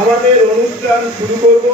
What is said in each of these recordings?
আমাদের অনুষ্ঠান শুরু করব।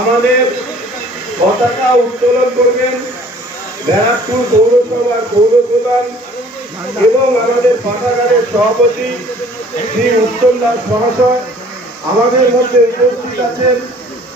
আমাদের পতাকা উত্তোলন করবেন ব্যারাকপুর পৌরসভার পৌর প্রধান এবং আমাদের পাঠাগারের সভাপতি শ্রী উত্তম দাস মহাশয়। আমাদের মধ্যে উপস্থিত আছেন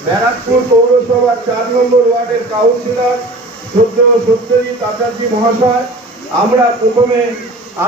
ব্যারাকপুর পৌরসভার 4 নম্বর ওয়ার্ডের কাউন্সিলর সত্যজিৎ আচার্য মহাশয়। আমরা প্রথমে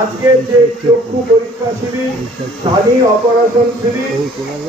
আজকের যে চক্ষু পরীক্ষা শিবির, স্থানীয় অপারেশন শিবির,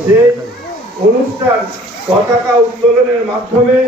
যে অনুষ্ঠান পতাকা উত্তোলনের মাধ্যমে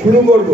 শুরু করব।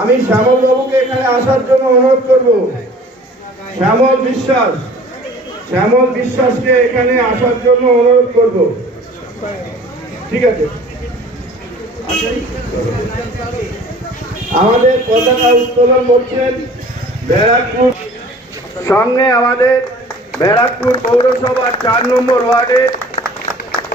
আমি শ্যামল বাবুকে এখানে আসার জন্য অনুরোধ করব। শ্যামল বিশ্বাসকে এখানে আসার জন্য অনুরোধ করব। ঠিক আছে, আমাদের পতাকা উত্তোলন করছেন ব্যারাকপুর, সঙ্গে আমাদের ব্যারাকপুর পৌরসভার 4 নম্বর ওয়ার্ডের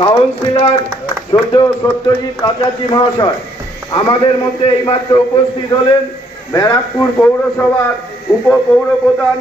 কাউন্সিলর সত্যজিৎ আচার্য মহাশয়। আমাদের মধ্যে এইমাত্র উপস্থিত হলেন ব্যারাকপুর পৌরসভার উপপৌর প্রধান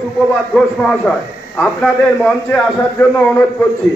সুপ্রভাত ঘোষ মহাশয়। আপনাদের মঞ্চে আসার জন্য অনুরোধ করছি।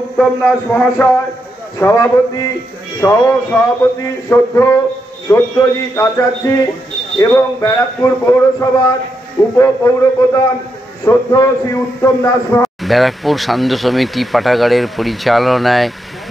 উত্তম দাস মহাশয় সভাপতি, সহ সভাপতি সত্যজিৎ আচার্য এবং ব্যারাকপুর পৌরসভার উপপৌর প্রধান শ্রী উত্তম দাস। ব্যারাকপুর সান্ধ্য সমিতি পাঠাগারের পরিচালনায়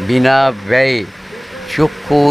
বিনা ব্যয়ে চক্ষু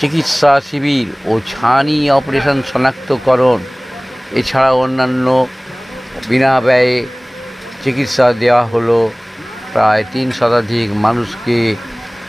চিকিৎসা শিবির ও ছানি অপারেশন শনাক্তকরণ এছাড়া অন্যান্য বিনা ব্যয়ে চিকিৎসা দেওয়া হলো প্রায় 3 শতাধিক মানুষকে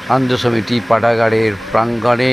সান্ধ্য সমিতি পাঠাগারের প্রাঙ্গণে।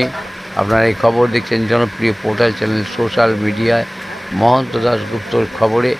আপনারা এই খবর দেখছেন জনপ্রিয় পোর্টাল চ্যানেল সোশ্যাল মিডিয়ায় মহন্ত দাশগুপ্তর খবরে।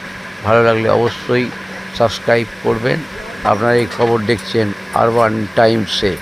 ভালো লাগলে অবশ্যই সাবস্ক্রাইব করবেন। আপনারা এই খবর দেখছেন আরবান টাইমসে।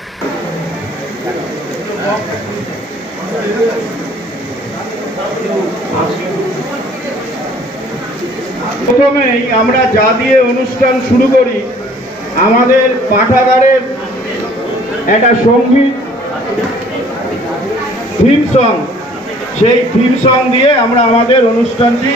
প্রথমেই আমরা যা দিয়ে অনুষ্ঠান শুরু করি, আমাদের পাঠাগারের একটা সঙ্গীত থিম সং, সেই থিম সং দিয়ে আমরা আমাদের অনুষ্ঠানটি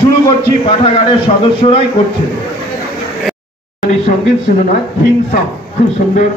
শুরু করছি। পাঠাগারের সদস্যরাই করছে সঙ্গীত শুনে না, থিম সং খুব সুন্দর।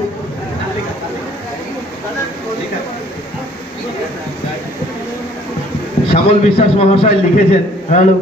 শ্যামল বিশ্বাস মহাশয় লিখেছেন, হ্যালো।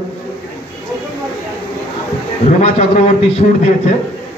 রোমা চক্রবর্তী সুর দিয়েছে।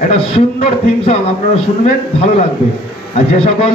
একটা সুন্দর থিম সং, আপনারা শুনবেন, ভালো লাগবে। আর যে সকল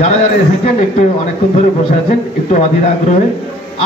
যারা যারা এসেছেন, একটু অনেকক্ষণ ধরে বসে আছেন, একটু অধীর আগ্রহে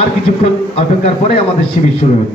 আর কিছুক্ষণ অপেক্ষার পরে আমাদের শিবির শুরু হবে।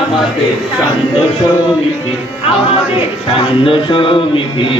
আমাদের সান্ধ্য সমিতি, আমাদের সান্ধ্য সমিতি,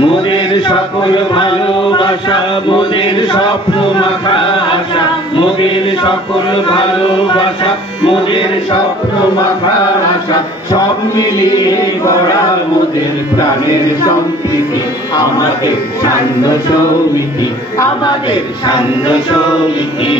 মোদের সকল ভালোবাসা, মোদের স্বপ্ন মাখা আশা, মোদের সকল ভালোবাসা, মোদের স্বপ্ন মাখা আশা, সব মিলিয়ে গড়া মোদের প্রাণের সম্প্রীতি। আমাদের সান্ধ্য সমিতি, আমাদের সান্ধ্য সমিতি।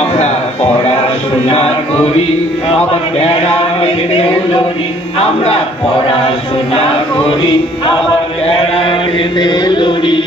আমরা পড়াশোনা করি আবার বেড়াতে লড়ি, আমরা পড়াশোনা করি আবার বেড়াতে লড়ি।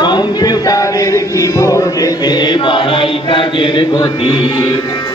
কম্পিউটারের কিবোর্ডেতে বাড়াই কাজের গতি,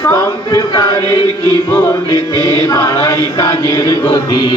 কম্পিউটারের কিবোর্ডেতে বাড়াই কাজের গতি।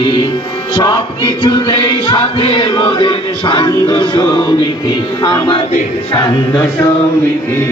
সব কিছুতেই সাথে মোদের সান্ধ্য সমিতি, আমাদের সান্ধ্য সমিতি।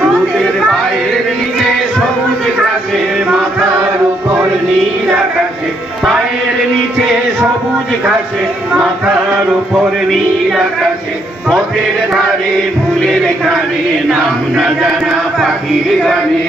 নদীর পায়ের নিচে সবুজ ঘাসে, মাথার উপর নীল আকাশে, পায়ের নিচে সবুজ ঘাসে, মাথার উপর নীল আকাশে, পথের ধারে ফুলের গানে, নাম না জানা পাখির গানে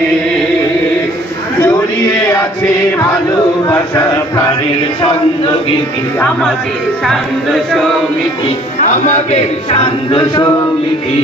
জড়িয়ে আছে ভালোবাসা, প্রাণের ছন্দ গীতি। আমাদের সান্ধ্য সমিতি, আমাদের সান্ধ্য সমিতি।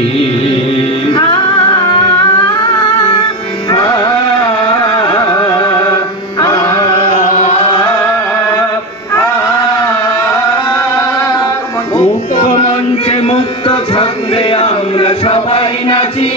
মুক্ত মঞ্চে মুক্ত ছন্দে আমরা সবাই নাচি,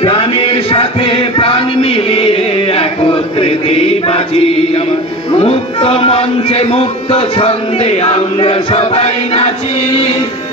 প্রাণের সাথে প্রাণ মিলিয়ে একত্রেতেই বাঁচি। মুক্ত মঞ্চে মুক্ত ছন্দে আমরা সবাই নাচি,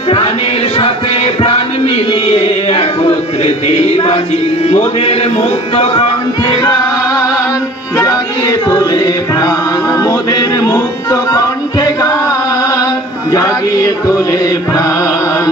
প্রাণের সাথে প্রাণ মিলিয়ে একত্রেতেই বাঁচি। মোদের মুক্ত কণ্ঠে গান জাগিয়ে তোলে প্রাণ, মোদের মুক্ত কণ্ঠে গান জাগিয়ে তোলে প্রাণ।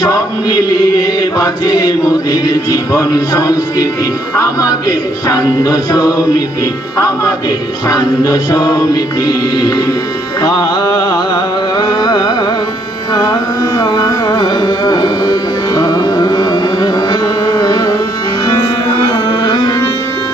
সব মিলিয়ে বাঁচে মোদের জীবন সংস্কৃতি, আমাদের সান্ধ্য সমিতি, আমাদের সান্ধ্য সমিতি।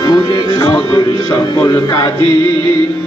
মোদের সকল কাজে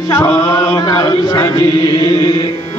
সকাল সাজে,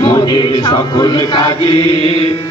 মোদের সকল কাজে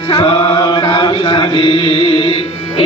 সকাল সাজে।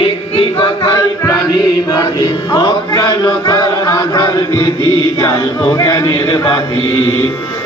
একটি কথাই প্রাণে বাঁধে, অজ্ঞানতার আধার বিধি জাল্প জ্ঞানের বাতি।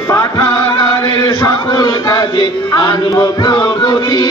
পাঠাগারের সকল কাজে আনব প্রগতি,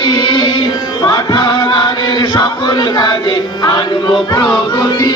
পাঠাগারের সকল কাজে আনব প্রগতি।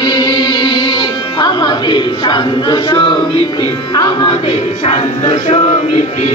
আমাদের সান্ধ্য সমিতি, আমাদের সান্ধ্য সমিতি।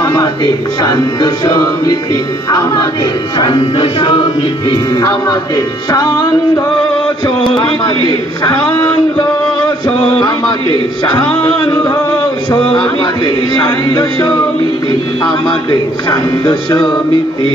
আমাদের সান্ধ্য সমিতি, আমাদের সান্ধ্য সমিতি, আমাদের সান্ধ্য সমিতি, সান্ধ্য আমাদের সান্ধ্য আমাদের সান্ধ্য সমিতি, আমাদের সান্ধ্য সমিতি।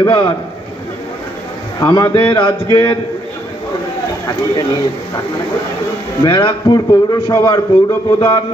এবার আমাদের আজকের ব্যারাকপুর পৌরসভার পৌরপ্রধান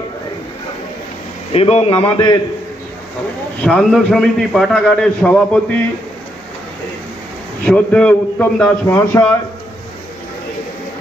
এবং আমাদের সান্ধ্য সমিতি পাঠাগারের সভাপতি শ্রদ্ধেয় উত্তম দাস মহাশয়,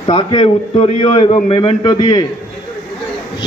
তাকে উত্তরীয় এবং মেমেন্টো দিয়ে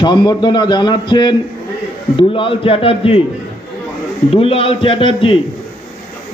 সম্বর্ধনা জানাচ্ছেন দুলাল চ্যাটার্জি। দুলাল চ্যাটার্জি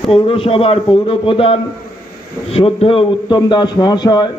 পৌরসভার পৌরপ্রধান শ্রদ্ধেয় উত্তম দাস মহাশয়,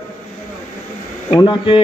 ওনাকে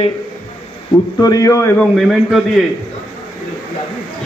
উত্তরীয় এবং মেমেন্টো দিয়ে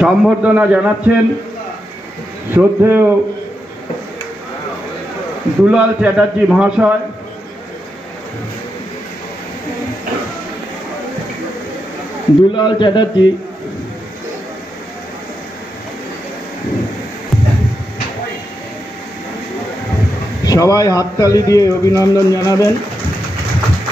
সম্বর্ধনা জানাচ্ছেন শ্রদ্ধেয় দুলাল চ্যাটার্জি মহাশয়। দুলাল চ্যাটার্জি সবাই হাততালি দিয়ে অভিনন্দন জানাবেন।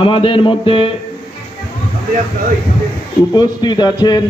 আমাদের মধ্যে উপস্থিত আছেন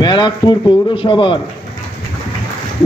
ব্যারাকপুর পৌরসভার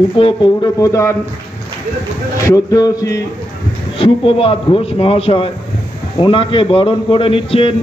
উপপৌরপ্রধান শ্রদ্ধেয় শ্রী সুপ্রভাত ঘোষ মহাশয়, ওনাকে বরণ করে নিচ্ছেন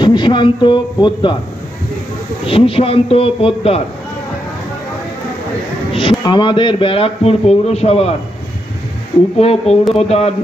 সুশান্ত পোদ্দার। সুশান্ত পোদ্দার আমাদের ব্যারাকপুর পৌরসভার উপপৌরপ্রধান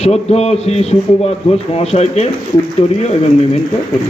শ্রদ্ধেয় শ্রী সুপ্রভাত ঘোষ মহাশয়কে উত্তরীয় এবং মেমেন্টো করি।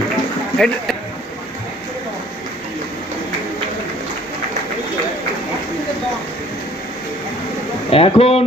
এখন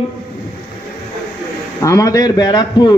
আমাদের ব্যারাকপুর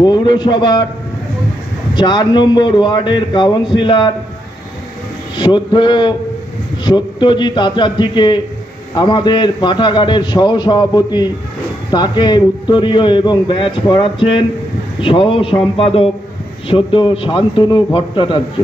পৌরসভার 4 নম্বর ওয়ার্ডের কাউন্সিলর শ্রদ্ধেয় সত্যজিৎ আচার্যকে আমাদের পাঠাগারের সহসভাপতি, তাকে উত্তরীয় এবং ব্যাচ পড়াচ্ছেন সহ সম্পাদক শ্রদ্ধেয় শান্তনু ভট্টাচার্য।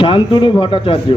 শান্তনু ভট্টাচার্য।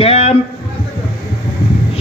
ক্যাম্প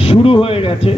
শুরু হয়ে গেছে।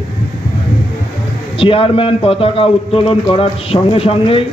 চেয়ারম্যান পতাকা উত্তোলন করার সঙ্গে সঙ্গেই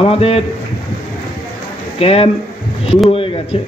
আমাদের ক্যাম্প শুরু হয়ে গেছে।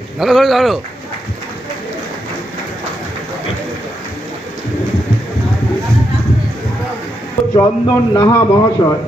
চন্দন নাহা মহাশয়,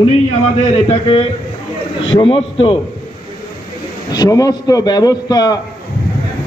উনি আমাদের এটাকে সমস্ত ব্যবস্থা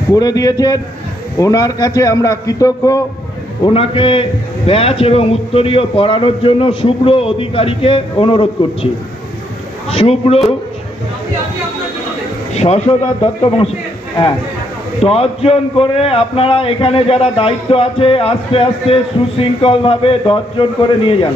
করে দিয়েছেন। ওনার কাছে আমরা কৃতজ্ঞ। ওনাকে ব্যাচ এবং উত্তরীয় পড়ানোর জন্য শুভ্র অধিকারীকে অনুরোধ করছি। শুভ্র শশধর দত্ত মহাশয়, হ্যাঁ, 10 জন করে আপনারা এখানে যারা দায়িত্ব আছে আস্তে আস্তে সুশৃঙ্খলভাবে 10 জন করে নিয়ে যান।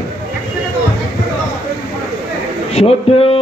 শ্রদ্ধেয়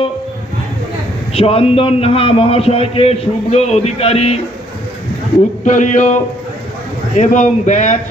চন্দন নাহা মহাশয়কে শুভ্র অধিকারী উত্তরীয় এবং ব্যাচ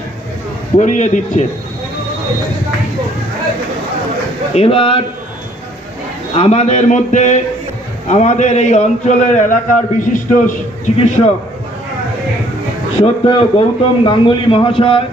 পরিয়ে দিচ্ছে। এবার আমাদের মধ্যে আমাদের এই অঞ্চলের এলাকার বিশিষ্ট চিকিৎসক শ্রদ্ধেয় গৌতম গাঙ্গুলি মহাশয়,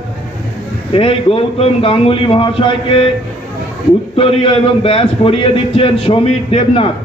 এই গৌতম গাঙ্গুলি মহাশয়কে উত্তরীয় এবং ব্যাচ পরিয়ে দিচ্ছেন সমীর দেবনাথ।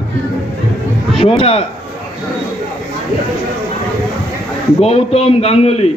গৌতম গাঙ্গুলি,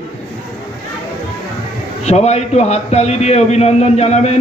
সবাই একটু হাততালি দিয়ে অভিনন্দন জানাবেন।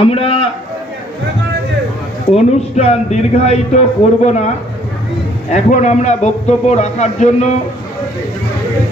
আমরা অনুষ্ঠান দীর্ঘায়িত করব না। এখন আমরা বক্তব্য রাখার জন্য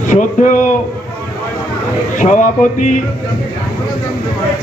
শ্রদ্ধেয় সভাপতি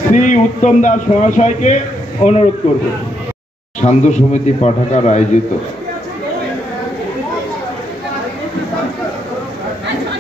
শ্রী উত্তম দাস মহাশয়কে অনুরোধ করব। সান্ধ্য সমিতি পাঠাগার আয়োজিত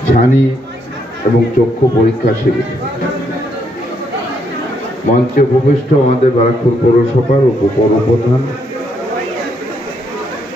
ছানি এবং চক্ষু পরীক্ষা শিবির মঞ্চে উপবিষ্ট আমাদের ব্যারাকপুর পৌরসভার উপপ্রধান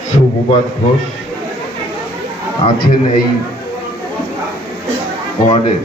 শুভবাদ ঘোষ আছেন, এই ওয়ার্ডের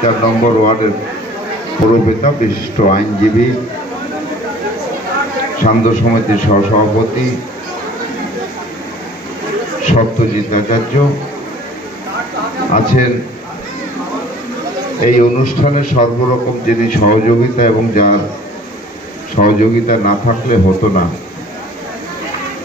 4 নম্বর ওয়ার্ডের পৌরপিতা বিশিষ্ট আইনজীবী, সান্ধ্য সমিতির সহসভাপতি সত্যজিৎ আচার্য আছেন। এই অনুষ্ঠানে সর্বরকম যিনি সহযোগিতা এবং যার সহযোগিতা না থাকলে হতো না,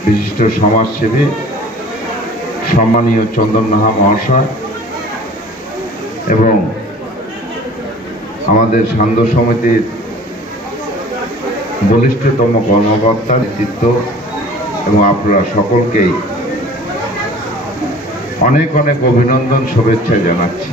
বিশিষ্ট সমাজসেবী সম্মানীয় চন্দন নাহা মহাশয় এবং আমাদের সান্ধ্য সমিতির বলিষ্ঠতম কর্মকর্তা নেতৃত্ব এবং আপনারা সকলকেই অনেক অনেক অভিনন্দন, শুভেচ্ছা জানাচ্ছি।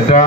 এটা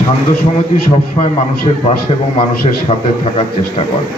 সান্ধ্য সমিতি সবসময় মানুষের পাশে এবং মানুষের সাথে থাকার চেষ্টা করে।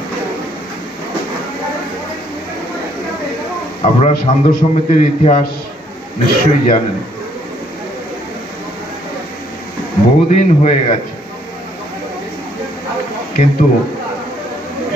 আপনারা সান্ধ্য সমিতির ইতিহাস নিশ্চয়ই জানেন, বহুদিন হয়ে গেছে, কিন্তু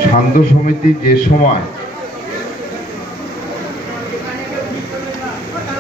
সান্ধ্য সমিতি যে সময়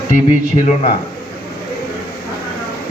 টিভি ছিল না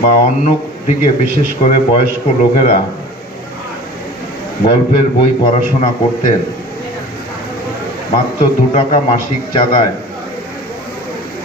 বা অন্য দিকে বিশেষ করে বয়স্ক লোকেরা গল্পের বই পড়াশোনা করতেন, মাত্র 2 টাকা মাসিক চাঁদায়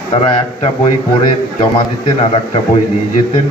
তারা একটা বই পড়ে জমা দিতেন আর একটা বই নিয়ে যেতেন।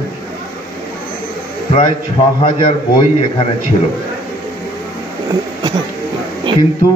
প্রায় 6000 বই এখানে ছিল, কিন্তু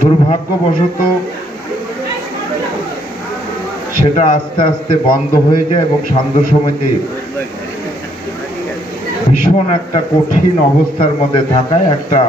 দুর্ভাগ্যবশত সেটা আস্তে আস্তে বন্ধ হয়ে যায় এবং সান্ধ্য সমিতি ভীষণ একটা কঠিন অবস্থার মধ্যে থাকায় একটা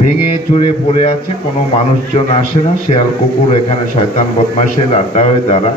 ভেঙে চুরে পড়ে আছে, কোনো মানুষজন আসে না, শেয়াল কুকুর এখানে শয়তান বদমাশের আড্ডা হয়ে দাঁড়া।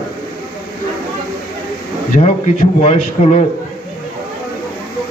যাই হোক, কিছু বয়স্ক লোক,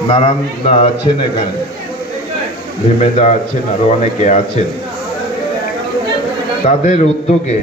নারায়ণদা আছেন এখানে, ভীমেদা আছেন, আরো অনেকে আছেন, তাদের উদ্যোগে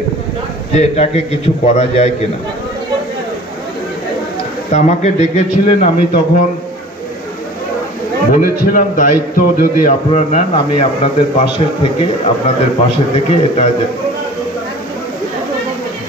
যে এটাকে কিছু করা যায় কিনা, তা আমাকে ডেকেছিলেন। আমি তখন বলেছিলাম দায়িত্ব যদি আপনারা নেন, আমি আপনাদের পাশে থেকে এটা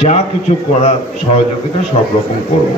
যা কিছু করার সহযোগিতা সব রকম করব।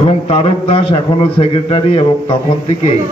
এবং তারক দাস এখনো সেক্রেটারি, এবং তখন থেকেই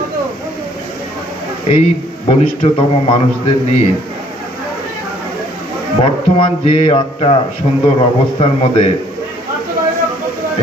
এই বলিষ্ঠতম মানুষদের নিয়ে বর্তমান যে একটা সুন্দর অবস্থার মধ্যে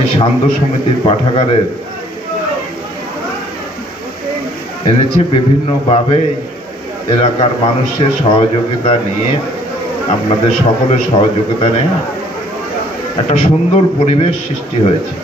এই সান্ধ্য সমিতির পাঠাগারের এনেছে, বিভিন্নভাবে এলাকার মানুষের সহযোগিতা নিয়ে, আপনাদের সকলের সহযোগিতা নিয়ে একটা সুন্দর পরিবেশ সৃষ্টি হয়েছে।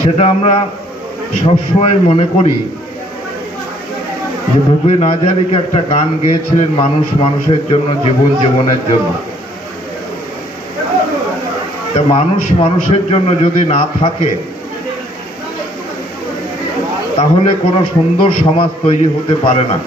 সেটা আমরা সবসময় মনে করি যে ভূপেন হাজারিকা একটা গান গেয়েছিলেন, মানুষ মানুষের জন্য, জীবন জীবনের জন্য। তা মানুষ মানুষের জন্য যদি না থাকে তাহলে কোনো সুন্দর সমাজ তৈরি হতে পারে না।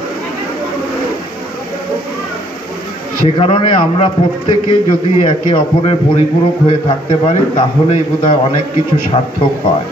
সে কারণে আমরা প্রত্যেকে যদি একে অপরের পরিপূরক হয়ে থাকতে পারি তাহলেই বোধহয় অনেক কিছু সার্থক হয়,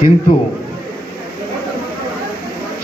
কিন্তু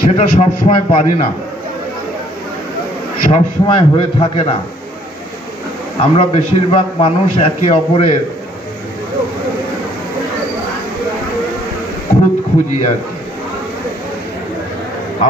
সেটা সবসময় পারি না, সবসময় হয়ে থাকে না। আমরা বেশিরভাগ মানুষ একে অপরের খুঁত খুঁজি আর কি।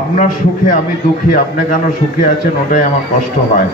আপনার সুখে আমি দুঃখী, আপনি কেন সুখে আছেন ওটাই আমার কষ্ট হয়।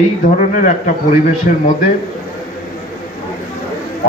এই ধরনের একটা পরিবেশের মধ্যে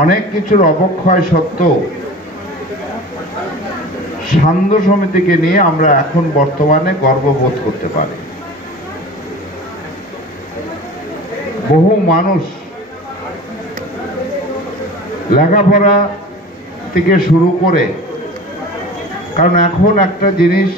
অনেক কিছুর অবক্ষয় সত্ত্বেও সান্ধ্য সমিতিকে নিয়ে আমরা এখন বর্তমানে গর্ববোধ করতে পারি। বহু মানুষ লেখাপড়া থেকে শুরু করে, কারণ এখন একটা জিনিস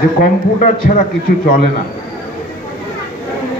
যে কম্পিউটার ছাড়া কিছু চলে না,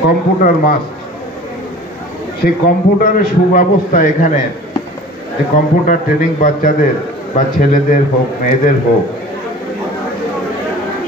কম্পিউটার মাস্ট। সেই কম্পিউটারের সুব্যবস্থা এখানে, যে কম্পিউটার ট্রেনিং বাচ্চাদের বা ছেলেদের হোক মেয়েদের হোক,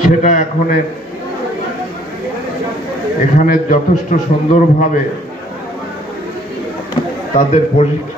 সেটা এখানে যথেষ্ট সুন্দরভাবে তাদের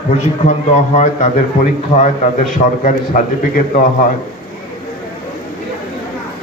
প্রশিক্ষণ দেওয়া হয়, তাদের পরীক্ষা হয়, তাদের সরকারি সার্টিফিকেট দেওয়া হয়।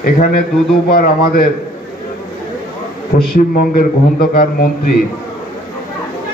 এখানে দুবার আমাদের পশ্চিমবঙ্গের গ্রন্থকার মন্ত্রী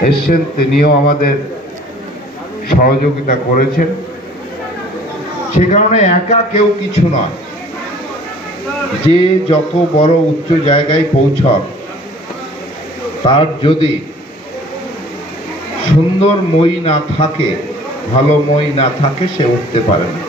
এসছেন, তিনিও আমাদের সহযোগিতা করেছেন। সে কারণে একা কেউ কিছু নয়, যে যত বড় উচ্চ জায়গায় পৌঁছক, তার যদি সুন্দর মই না থাকে, ভালো মই না থাকে, সে উঠতে পারে না।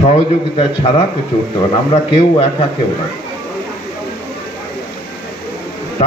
সহযোগিতা ছাড়া কিছু উঠতে পারে না। আমরা কেউ একা কেউ না।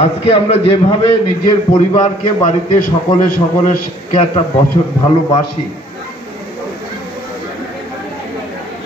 আজকে আমরা যেভাবে নিজের পরিবারকে, বাড়িতে সকলেকে একটা বছর ভালোবাসি,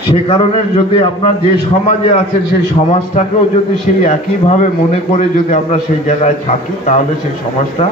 সে কারণে যদি আপনার যে সমাজে আছেন সেই সমাজটাকেও যদি সেই একইভাবে মনে করে যদি আমরা সেই জায়গায় থাকি, তাহলে সেই সমাজটা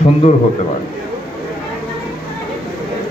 সুন্দর হতে পারে।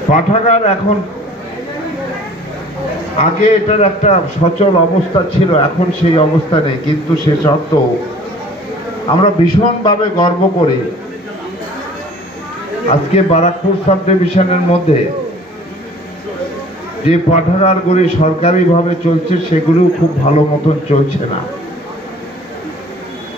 পাঠাগার এখন, আগে এটার একটা সচল অবস্থা ছিল, এখন সেই অবস্থা নেই, কিন্তু সে সত্ত্বেও আমরা ভীষণভাবে গর্ব করি। আজকে বারাকপুর সাব ডিভিশনের মধ্যে যে পাঠাগারগুলি সরকারিভাবে চলছে সেগুলো খুব ভালো মতন চলছে না,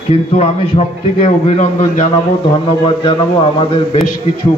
কিন্তু আমি সবথেকে অভিনন্দন জানাবো, ধন্যবাদ জানাবো আমাদের বেশ কিছু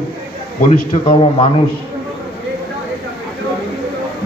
বলিষ্ঠতম মানুষ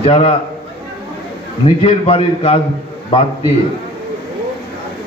যারা নিজের বাড়ির কাজ বাদ দিয়ে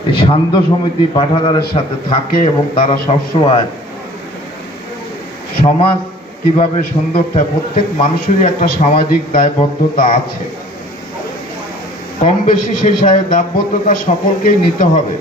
এই সান্ধ্য সমিতি পাঠাগারের সাথে থাকে, এবং তারা সবসময় সমাজ কিভাবে সুন্দর থাকে, প্রত্যেক মানুষেরই একটা সামাজিক দায়বদ্ধতা আছে, কম বেশি সেই দায়বদ্ধতা সকলকেই নিতে হবে।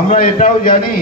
আমরা এটাও জানি,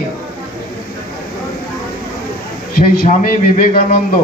সেই স্বামী বিবেকানন্দ,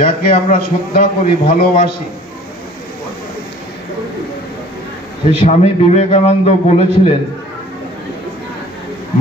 যাকে আমরা শ্রদ্ধা করি, ভালোবাসি, সেই স্বামী বিবেকানন্দ বলেছিলেন,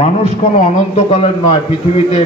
মানুষ কোনো অনন্তকালের নয়, পৃথিবীতে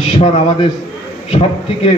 ঈশ্বর আমাদের সব থেকে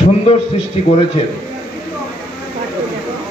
সুন্দর সৃষ্টি করেছেন,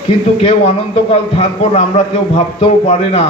কিন্তু কেউ অনন্তকাল থাকবো না আমরা কেউ ভাবতেও পারি না।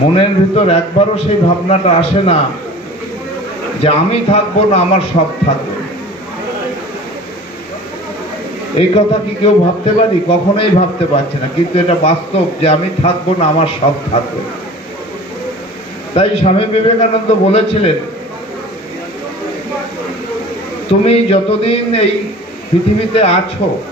মনের ভিতর একবারও সেই ভাবনাটা আসে না যে আমি থাকবো না, আমার সব থাকবে। এই কথা কি কেউ ভাবতে পারি? কখনোই ভাবতে পারছি না, কিন্তু এটা বাস্তব যে আমি থাকবো না, আমার সব থাকবে। তাই স্বামী বিবেকানন্দ বলেছিলেন, তুমি যতদিন এই পৃথিবীতে আছো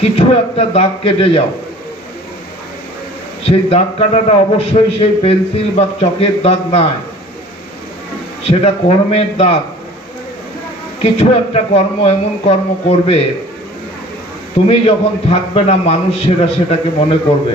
কিছু একটা দাগ কেটে যাও। সেই দাগ কাটাটা অবশ্যই সেই পেন্সিল বা চকের দাগ নয়, সেটা কর্মের দাগ। কিছু একটা কর্ম, এমন কর্ম করবে, তুমি যখন থাকবে না মানুষ সেটাকে মনে করবে,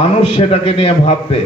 মানুষ সেটাকে নিয়ে ভাববে।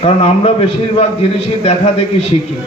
কারণ আমরা বেশিরভাগ জিনিসই দেখা দেখি শিখি।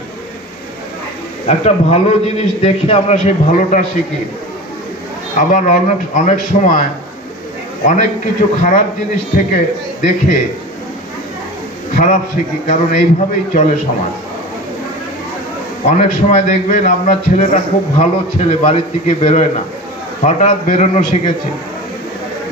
একটা ভালো জিনিস দেখে আমরা সেই ভালোটা শিখি, আবার অনেক সময় অনেক কিছু খারাপ জিনিস থেকে দেখে খারাপ শিখি, কারণ এইভাবেই চলে সমাজ। অনেক সময় দেখবেন আপনার ছেলেটা খুব ভালো ছেলে, বাড়ির থেকে বেরোয় না, হঠাৎ বেরোনো শিখেছে,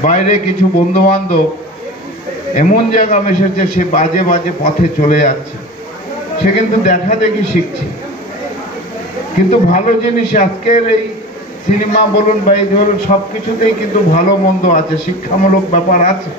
বাইরে কিছু বন্ধু বান্ধব এমন জায়গা মিশেছে সে বাজে বাজে পথে চলে যাচ্ছে, সে কিন্তু দেখা দেখি শিখছে। কিন্তু ভালো জিনিস আজকের এই সিনেমা বলুন বা এই ধরুন সব কিছুতেই কিন্তু ভালো মন্দ আছে, শিক্ষামূলক ব্যাপার আছে,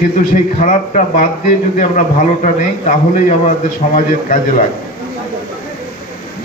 কিন্তু সেই খারাপটা বাদ দিয়ে যদি আমরা ভালোটা নেই তাহলেই আমাদের সমাজের কাজে লাগবে।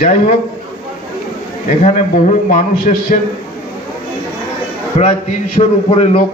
যাই হোক, এখানে বহু মানুষ এসছেন, প্রায় 300-র উপরে লোক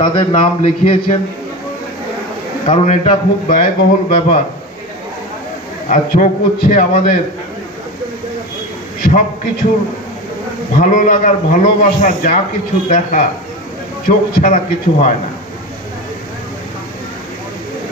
তাদের নাম লিখিয়েছেন, কারণ এটা খুব ব্যয়বহুল ব্যাপার। আর চোখ উচ্ছে আমাদের সব কিছুর ভালো লাগার, ভালোবাসা, যা কিছু দেখা চোখ ছাড়া কিছু হয় না,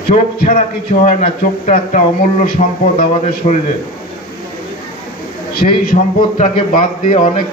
চোখ ছাড়া কিছু হয় না। চোখটা একটা অমূল্য সম্পদ আমাদের শরীরে, সেই সম্পদটাকে বাদ দিয়ে অনেক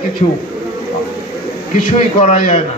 কিছুই করা যায় না।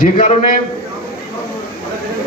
যে কারণে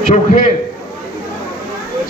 চোখে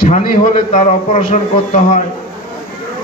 ছানি হলে তার অপারেশন করতে হয়,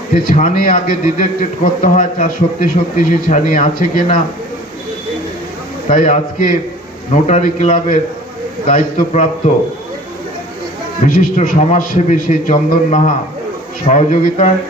সে ছানি আগে ডিটেক্টেড করতে হয় তার সত্যি সত্যি সে ছানি আছে কিনা। তাই আজকে নোটারি ক্লাবের দায়িত্বপ্রাপ্ত বিশিষ্ট সমাজসেবী সেই চন্দন নাহা সহযোগিতায়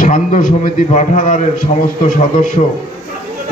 সান্ধ্য সমিতি পাঠাগারের সমস্ত সদস্য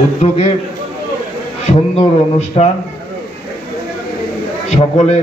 উদ্যোগে সুন্দর অনুষ্ঠান, সকলে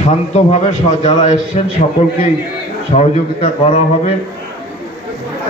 শান্তভাবে যারা এসছেন সকলকেই সহযোগিতা করা হবে,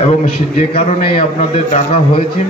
এবং যে কারণেই আপনাদের ডাকা হয়েছে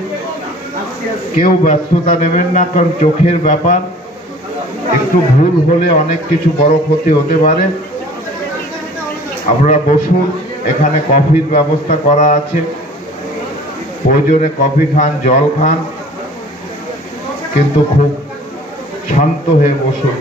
কেউ ব্যস্ততা নেবেন না, কারণ চোখের ব্যাপার, একটু ভুল হলে অনেক কিছু বড় ক্ষতি হতে পারে। আপনারা বসুন, এখানে কফির ব্যবস্থা করা আছে, প্রয়োজনে কফি খান, জল খান, কিন্তু খুব শান্ত হয়ে বসুন,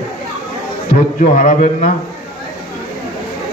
ধৈর্য হারাবেন না।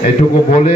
এটুকু বলে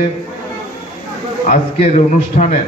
আজকের অনুষ্ঠানে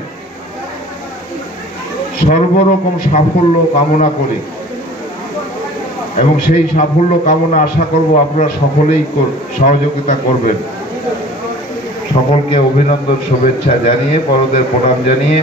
সর্বরকম সাফল্য কামনা করি, এবং সেই সাফল্য কামনা আশা করব আপনারা সকলেই সহযোগিতা করবেন। সকলকে অভিনন্দন, শুভেচ্ছা জানিয়ে, বড়দের প্রণাম জানিয়ে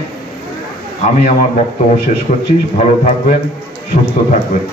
আমি আমার বক্তব্য শেষ করছি। ভালো থাকবেন, সুস্থ থাকবেন।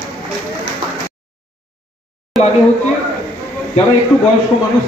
লাগে হচ্ছে যারা একটু বয়স্ক মানুষ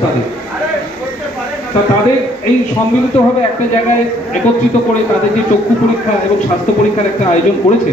তাদের এই সম্মিলিতভাবে একটা জায়গায় একত্রিত করে তাদের যে চক্ষু পরীক্ষা এবং স্বাস্থ্য পরীক্ষার একটা আয়োজন করেছে,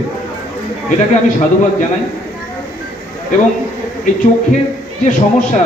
এটাকে আমি সাধুবাদ জানাই। এবং এই চোখের যে সমস্যা,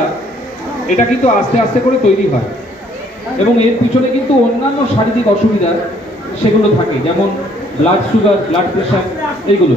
এটা কিন্তু আস্তে আস্তে করে তৈরি হয়, এবং এর পিছনে কিন্তু অন্যান্য শারীরিক অসুবিধা সেগুলো থাকে, যেমন ব্লাড সুগার, ব্লাড প্রেশার, এইগুলো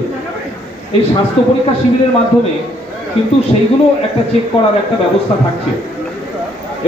এই স্বাস্থ্য পরীক্ষা শিবিরের মাধ্যমে কিন্তু সেইগুলো একটা চেক করার একটা ব্যবস্থা থাকছে।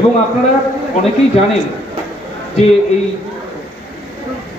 এবং আপনারা অনেকেই জানেন যে এই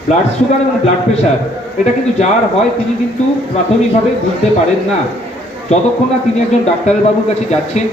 ব্লাড সুগার এবং ব্লাড প্রেশার এটা কিন্তু যার হয় তিনি কিন্তু প্রাথমিকভাবে বুঝতে পারেন না, যতক্ষণ না তিনি একজন ডাক্তারের বাবুর কাছে যাচ্ছেন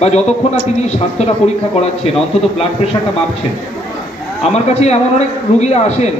বা যতক্ষণ না তিনি স্বাস্থ্যটা পরীক্ষা করাচ্ছেন, অন্তত ব্লাড প্রেশারটা মাপছেন। আমার কাছে এমন অনেক রোগীরা আসেন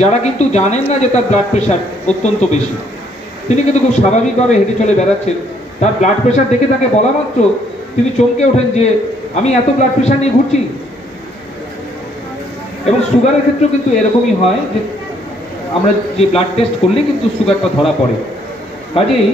যারা কিন্তু জানেন না যে তার ব্লাড প্রেশার অত্যন্ত বেশি, তিনি কিন্তু খুব স্বাভাবিকভাবে হেঁটে চলে বেড়াচ্ছেন, তার ব্লাড প্রেশার দেখে তাকে বলা মাত্র তিনি চমকে ওঠেন যে আমি এত ব্লাড প্রেশার নিয়ে ঘুরছি। এবং সুগারের ক্ষেত্রেও কিন্তু এরকমই হয় যে আমরা যে ব্লাড টেস্ট করলে কিন্তু সুগারটা ধরা পড়ে। কাজেই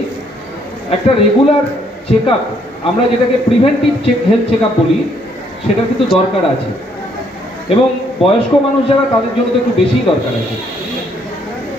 একটা রেগুলার চেক আপ, আমরা যেটাকে প্রিভেন্টিভ হেলথ চেক আপ বলি, সেটা কিন্তু দরকার আছে। এবং বয়স্ক মানুষ যারা তাদের জন্য তো একটু বেশিই দরকার আছে।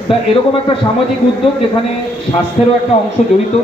তা এরকম একটা সামাজিক উদ্যোগ যেখানে স্বাস্থ্যেরও একটা অংশ জড়িত,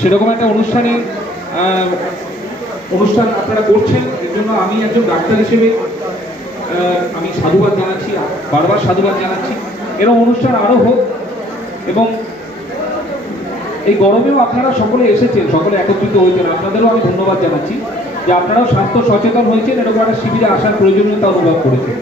সেরকম একটা অনুষ্ঠান আপনারা করছেন, এর জন্য আমি একজন ডাক্তার হিসেবে আমি সাধুবাদ জানাচ্ছি, বারবার সাধুবাদ জানাচ্ছি। এরকম অনুষ্ঠান আরও হোক, এবং এই গরমেও আপনারা সকলে এসেছেন, সকলে একত্রিত হয়েছেন, আপনাদেরও আমি ধন্যবাদ জানাচ্ছি যে আপনারাও স্বাস্থ্য সচেতন হয়েছেন, এরকম একটা শিবিরে আসার প্রয়োজনীয়তা অনুভব করেছেন।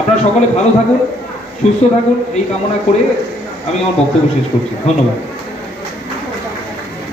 আপনারা সকলে ভালো থাকুন, সুস্থ থাকুন, এই কামনা করে আমি আমার বক্তব্য শেষ করছি। ধন্যবাদ।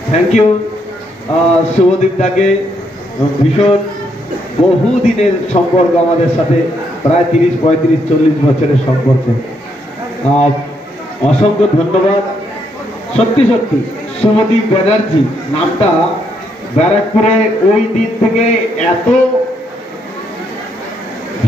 থ্যাংক ইউ শুভদীপ দাকে, ভীষণ বহুদিনের সম্পর্ক আমাদের সাথে। প্রায় 30, 35, 40 বছরের সম্পর্ক। অসংখ্য ধন্যবাদ। সত্যি সত্যি শুভদীপ ব্যানার্জি নামটা ব্যারাকপুরে ওই দিন থেকে এত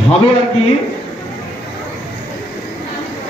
ভালো আর কি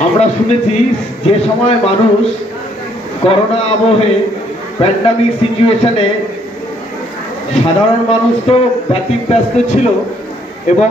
আমরা শুনেছি, যে সময় মানুষ করোনা আবহে প্যান্ডামিক সিচুয়েশনে সাধারণ মানুষ তো ব্যতিব্যস্ত ছিল এবং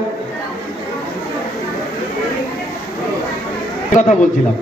কথা বলছিলাম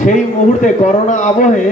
সেই মুহূর্তে করোনা আবহে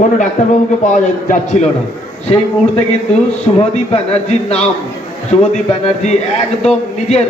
কোনো ডাক্তারবাবুকে পাওয়া যাচ্ছিল না। সেই মুহূর্তে কিন্তু শুভদীপ ব্যানার্জির নাম, শুভদীপ ব্যানার্জি একদম নিজের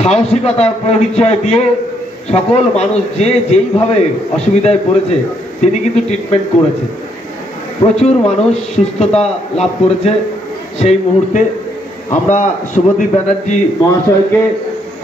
সাহসিকতার পরিচয় দিয়ে সকল মানুষ যে যেইভাবে অসুবিধায় পড়েছে তিনি কিন্তু ট্রিটমেন্ট করেছে। প্রচুর মানুষ সুস্থতা লাভ করেছে। সেই মুহূর্তে আমরা শুভদীপ ব্যানার্জি মহাশয়কে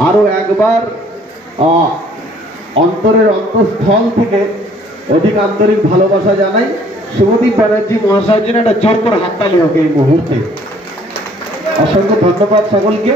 আরও একবার অন্তরের অন্তঃস্থল থেকে অধিক আন্তরিক ভালোবাসা জানাই। শুভদীপ ব্যানার্জি মহাশয়ের জন্য একটা জোর করে হাততালি হোক এই মুহূর্তে। অসংখ্য ধন্যবাদ সকলকে।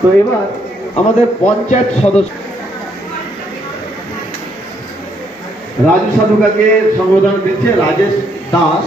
তো এবার আমাদের পঞ্চায়েত সদস্য রাজু সাধুকাকে সম্বোধনা দিচ্ছে রাজেশ দাস,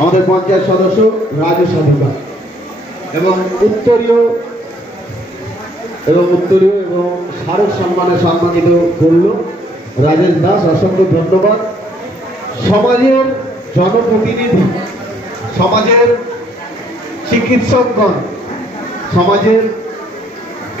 আমাদের পঞ্চায়েত সদস্য রাজু সাধুকা, এবং উত্তরীয় এবং স্মারক সম্মানে সম্মানিত করল রাজেশ দাস। অসংখ্য ধন্যবাদ। সমাজের জনপ্রতিনিধি, সমাজের চিকিৎসকগণ, সমাজের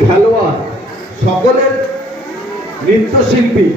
খেলোয়াড়, সকলের নৃত্যশিল্পী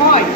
হয়।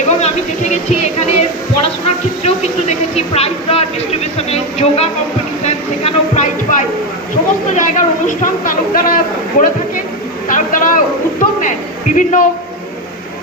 এবং আমি দেখে গেছি এখানে পড়াশোনার ক্ষেত্রেও কিন্তু দেখেছি প্রাইজ দেওয়া, ডিস্ট্রিবিউশনে যোগা কম্পিটিশন সেখানেও প্রাইজ পায়। সমস্ত জায়গার অনুষ্ঠান তালুকদারা করে থাকেন, তালুকদারা উদ্যোগ নেন, বিভিন্ন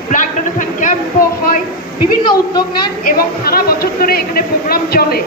ব্লাড ডোনেশন ক্যাম্পও হয়, বিভিন্ন উদ্যোগ নেন এবং সারা বছর ধরে এখানে প্রোগ্রাম চলে।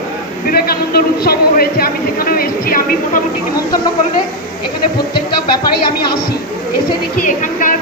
বিবেকানন্দর উৎসবও হয়েছে, আমি সেখানেও এসেছি। আমি মোটামুটি নিমন্ত্রণ করলে এখানে প্রত্যেকটা ব্যাপারেই আমি আসি, এসে দেখি এখানকার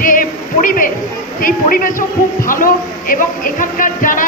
যে পরিবেশ, সেই পরিবেশও খুব ভালো। এবং এখানকার যারা,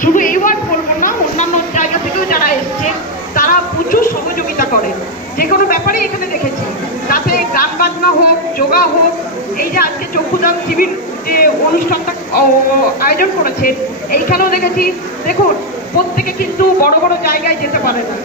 শুধু এই ওয়ার্ড বলবো না, অন্যান্য জায়গা থেকেও যারা এসছে তারা প্রচুর সহযোগিতা করে। যে কোনো ব্যাপারেই এখানে দেখেছি, তাতে গান বাজনা হোক, যোগা হোক, এই যে আজকে চক্ষুদান শিবির যে অনুষ্ঠানটা আয়োজন করেছে এইখানেও দেখেছি। দেখুন, প্রত্যেকে কিন্তু বড় বড় জায়গায় যেতে পারে না।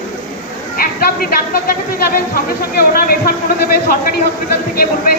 একটা আপনি ডাক্তার দেখাতে যাবেন, সঙ্গে সঙ্গে ওরা রেফার করে দেবে সরকারি হসপিটাল থেকে, বলবে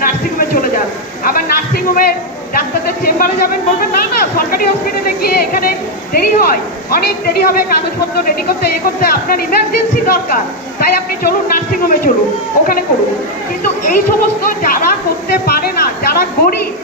নার্সিংহোমে চলে যান। আবার নার্সিংহোমে ডাক্তারদের চেম্বারে যাবেন, বলবেন না না সরকারি হসপিটালে গিয়ে এখানে দেরি হয়, অনেক দেরি হবে, কাগজপত্র রেডি করতে করতে আপনার ইমার্জেন্সি দরকার, তাই আপনি চলুন নার্সিংহোমে চলুন, ওখানে করুন। কিন্তু এই সমস্ত যারা করতে পারে না, যারা গরিব,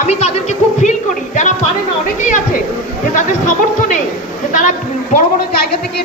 আমি তাদেরকে খুব ফিল করি। যারা পারে না, অনেকেই আছে যে তাদের সামর্থ্য নেই, যে তারা বড় বড় জায়গা থেকে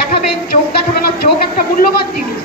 দেখাবেন, চোখ দেখাবে না, চোখ একটা মূল্যবান জিনিস,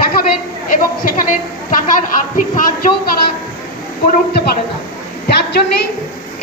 দেখাবেন এবং সেখানে টাকার আর্থিক সাহায্যও তারা করে উঠতে পারে না। যার জন্যেই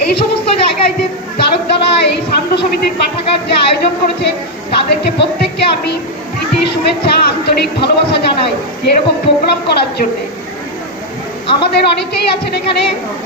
এই সমস্ত জায়গায় যে তারকদারা এই সান্ধ্য সমিতির পাঠাগার যে আয়োজন করেছে, তাদেরকে প্রত্যেককে আমি প্রীতি, শুভেচ্ছা, আন্তরিক ভালোবাসা জানাই যে এরকম প্রোগ্রাম করার জন্যে। আমাদের অনেকেই আছেন এখানে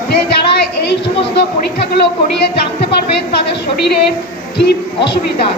যে যারা এই সমস্ত পরীক্ষাগুলো করিয়ে জানতে পারবেন তাদের শরীরের কি অসুবিধা,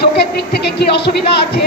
চোখের দিক থেকে কি অসুবিধা আছে,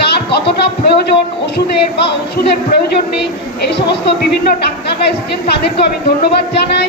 কার কতটা প্রয়োজন ওষুধের বা ওষুধের প্রয়োজন নেই। এই সমস্ত বিভিন্ন ডাক্তাররা এসেছেন, তাদেরকে আমি ধন্যবাদ জানাই।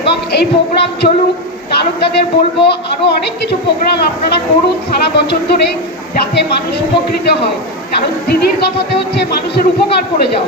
এবং এই প্রোগ্রাম চলুক, তালুকদারদের বলবো আরও অনেক কিছু প্রোগ্রাম আপনারা করুন সারা বছর ধরে, যাতে মানুষ উপকৃত হয়। কারণ দিদির কথাতে হচ্ছে মানুষের উপকার করে যাও।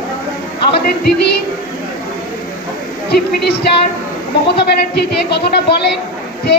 আমাদের দিদি চিফ মিনিস্টার মমতা ব্যানার্জি যে কথাটা বলেন যে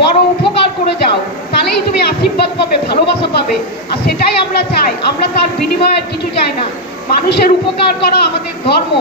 বড় উপকার করে যাও, তাহলেই তুমি আশীর্বাদ পাবে, ভালোবাসা পাবে। আর সেটাই আমরা চাই, আমরা তার বিনিময়ে কিছু চাই না। মানুষের উপকার করা আমাদের ধর্ম,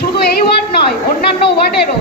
শুধু এই ওয়ার্ড নয়, অন্যান্য ওয়ার্ডেরও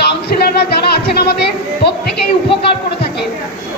কাউন্সিলররা যারা আছেন আমাদের, প্রত্যেকেই উপকার করে থাকেন,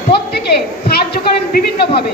প্রত্যেকে সাহায্য করেন বিভিন্নভাবে,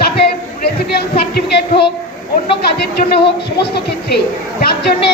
তাতে রেসিডেন্স সার্টিফিকেট হোক, অন্য কাজের জন্য হোক, সমস্ত ক্ষেত্রেই। যার জন্যে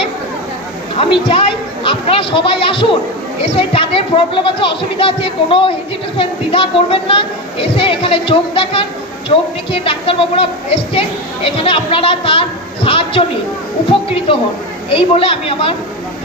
আমি চাই আপনারা সবাই আসুন, এসে যাদের প্রবলেম আছে, অসুবিধা আছে, কোনো হেজিটেশন দ্বিধা করবেন না, এসে এখানে চোখ দেখান। চোখ দেখিয়ে ডাক্তারবাবুরা এসছেন, এখানে আপনারা তার সাহায্য নিন, উপকৃত হন। এই বলে আমি আমার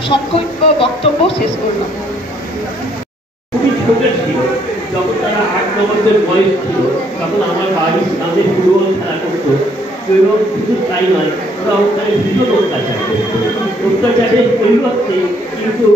সংক্ষিপ্ত বক্তব্য শেষ করলাম। খুবই ছোট ছিল, যখন তারা 8-9 বছর বয়স ছিল, তখন আমার বাড়ির সামনে ফুটবল খেলা করতো। এবং শুধু তাই নয়, ওরা ওখানে ভীষণ অত্যাচার করতো। অত্যাচারের পরিবর্তে কিন্তু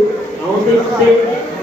আমাদের সাথে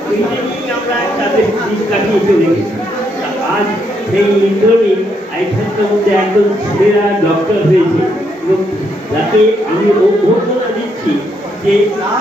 ওইটা নিয়েই আমরা তাদের দিক কাটিয়ে চলে গেছি। আজ সেই ইন্দ্রনীল আইঠানটার মধ্যে একজন ছেলেরা ডক্টর হয়েছে এবং যাতে আমি অভ্যর্থনা দিচ্ছি যে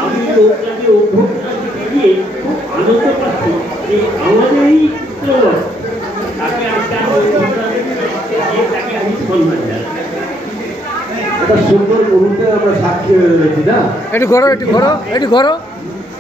আমি লোকটাকে অভ্যর্থনা দিতে গিয়ে খুব আনন্দ পাচ্ছি যে আমাদের এই চিত্রগত তাকে আজকে আমি অভ্যর্থনা দিয়ে তাকে আমি সম্মান জানাই। একটা সুন্দর মুহূর্তে আমরা সাক্ষী হয়ে রয়েছি না? একটু ঘোরো, একটু ঘোরো, একটু ঘোরো,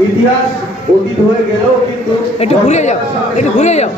ইতিহাস অতীত হয়ে গেলেও কিন্তু একটু ঘুরে যাও, একটু ঘুরে যাও।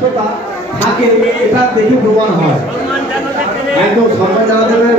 থাকে, এটা দেখে প্রমাণ হয়। একদম সম্মান জানাতে পেরে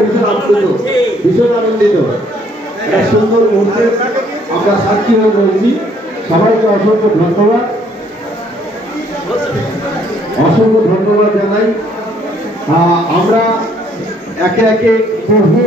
ভীষণ আনন্দিত। একটা সুন্দর মুহূর্তে আমরা সাক্ষী হয়ে রয়েছি। সবাইকে অসংখ্য ধন্যবাদ, অসংখ্য ধন্যবাদ জানাই। আমরা একে একে বহু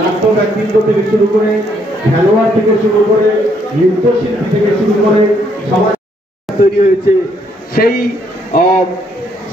নাট্য ব্যক্তিত্ব থেকে শুরু করে, খেলোয়াড় থেকে শুরু করে, নৃত্যশিল্পী থেকে শুরু করে সবাই তৈরি হয়েছে। সেই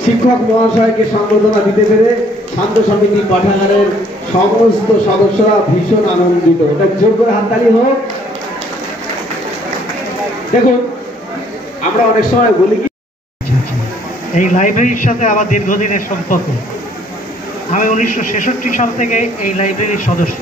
শিক্ষক মহাশয়কে সম্বোধনা দিতে পেরে শান্ত সমিতি পাঠাগারের সমস্ত সদস্যরা ভীষণ আনন্দিত। ওটা জোর করে হাততালি হোক। দেখুন, আমরা অনেক সময় বলি কি, এই লাইব্রেরির সাথে আমার দীর্ঘদিনের সম্পর্ক। আমি 1966 সাল থেকে এই লাইব্রেরির সদস্য।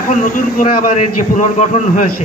এখন নতুন করে আবার এর যে পুনর্গঠন হয়েছে,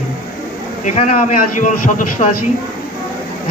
এখানে আমি আজীবন সদস্য আছি।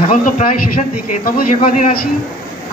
এখন তো প্রায় শেষের দিকে, তবু যে কদিন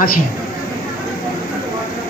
আছি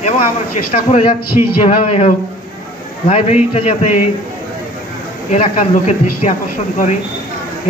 এবং আমরা চেষ্টা করে যাচ্ছি যেভাবে হোক লাইব্রেরিটা যাতে এলাকার লোকের দৃষ্টি আকর্ষণ করে,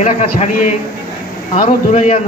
এলাকা ছাড়িয়ে আরও দূরে যেন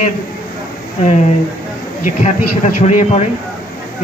এর যে খ্যাতি সেটা ছড়িয়ে পড়ে,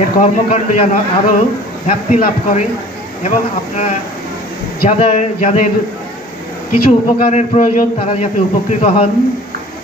এর কর্মকাণ্ড যেন আরও ব্যাপ্তি লাভ করে এবং আপনারা যাদের কিছু উপকারের প্রয়োজন তারা যাতে উপকৃত হন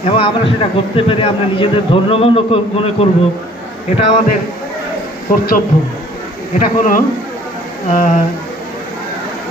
এবং আমরা সেটা করতে পেরে আমরা নিজেদের ধন্য মনে করব। এটা আমাদের কর্তব্য। এটা কোনো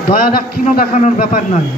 দয়া দাক্ষিণ্য দেখানোর ব্যাপার নয়,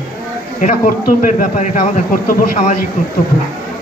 এটা কর্তব্যের ব্যাপার। এটা আমাদের কর্তব্য, সামাজিক কর্তব্য।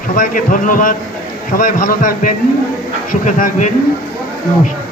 সবাইকে ধন্যবাদ। সবাই ভালো থাকবেন, সুখে থাকবেন। নমস্কার।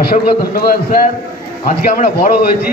অসংখ্য ধন্যবাদ স্যার। আজকে আমরা বড় হয়েছি,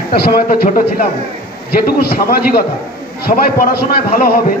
একটা সময় তো ছোট ছিলাম। যেটুকু সামাজিকতা, সবাই পড়াশোনায় ভালো হবে,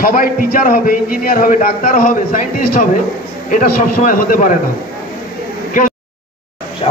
সবাই টিচার হবে, ইঞ্জিনিয়ার হবে, ডাক্তার হবে, সায়েন্টিস্ট হবে, এটা সবসময় হতে পারে না।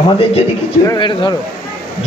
আমাদের যদি কিছু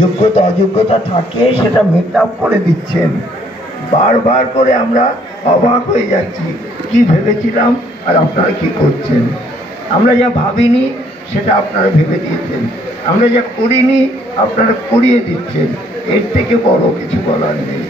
যোগ্যতা অযোগ্যতা থাকে সেটা মেক আপ করে দিচ্ছেন। বারবার করে আমরা অবাক হয়ে যাচ্ছি, কি ভেবেছিলাম আর আপনারা কি করছেন। আমরা যা ভাবিনি সেটা আপনারা ভেবে দিয়েছেন, আমরা যা করিনি আপনারা করিয়ে দিচ্ছেন। এর থেকে বড় কিছু বলার নেই।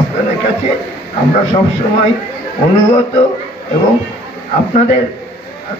আপনাদের কাছে আমরা সবসময় অনুগত এবং আপনাদের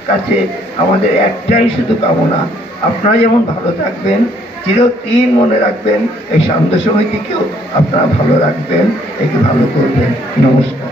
কাছে আমাদের একটাই শুধু কামনা, আপনারা যেমন ভালো থাকবেন, চিরদিন মনে রাখবেন এই শান্ত সমিতিকেও আপনারা ভালো রাখবেন, একে ভালো করবেন। নমস্কার।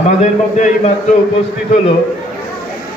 আমাদের মধ্যে এইমাত্র উপস্থিত হলো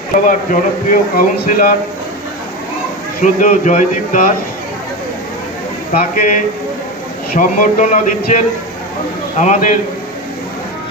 সবার জনপ্রিয় কাউন্সিলর শ্রদ্ধেয় জয়দীপ দাস। তাকে সম্বর্ধনা দিচ্ছেন আমাদের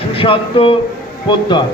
সুশান্ত পোদ্দার।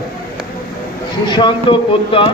সুশান্ত পোদ্দার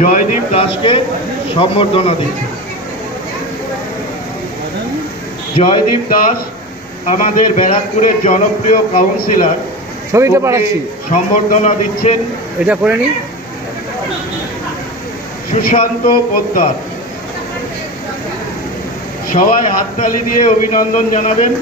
জয়দীপ দাসকে সম্বর্ধনা দিচ্ছেন। জয়দীপ দাস আমাদের ব্যারাকপুরের জনপ্রিয় কাউন্সিলর, সম্বর্ধনা দিচ্ছেন এটা করে নি সুশান্ত পোদ্দার। সবাই হাততালি দিয়ে অভিনন্দন জানাবেন।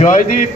জয়দীপ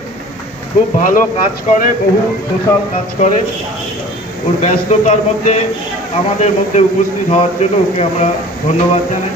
খুব ভালো কাজ করে, বহু সোশ্যাল কাজ করে। ওর ব্যস্ততার মধ্যে আমাদের মধ্যে উপস্থিত হওয়ার জন্য ওকে আমরা ধন্যবাদ জানাই।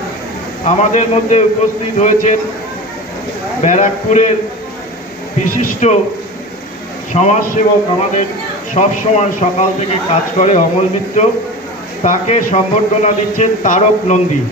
আমাদের মধ্যে উপস্থিত হয়েছেন ব্যারাকপুরের বিশিষ্ট সমাজসেবক, আমাদের সবসময় সকাল থেকে কাজ করে অমল মিত্র। তাকে সম্বর্ধনা দিচ্ছেন তারক নন্দী।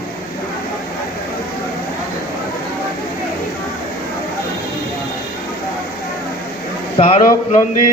তারক নন্দী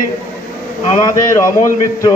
আমাদের অমল মিত্র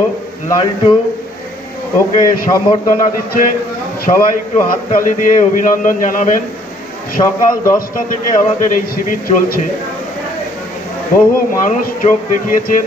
লালটু, ওকে সম্বর্ধনা দিচ্ছে। সবাই একটু হাততালি দিয়ে অভিনন্দন জানাবেন। সকাল 10টা থেকে আমাদের এই শিবির চলছে, বহু মানুষ চোখ দেখিয়েছেন।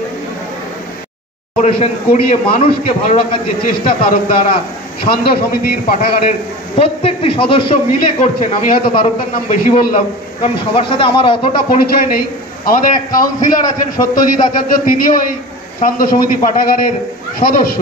অপারেশন করিয়ে মানুষকে ভালো রাখার যে চেষ্টা তারকদারা সান্ধ্য সমিতির পাঠাগারের প্রত্যেকটি সদস্য মিলে করছেন। আমি হয়তো তারকদার নাম বেশি বললাম, কারণ সবার সাথে আমার অতটা পরিচয় নেই। আমাদের এক কাউন্সিলর আছেন সত্যজিৎ আচার্য, তিনিও এই সান্ধ্য সমিতি পাঠাগারের সদস্য,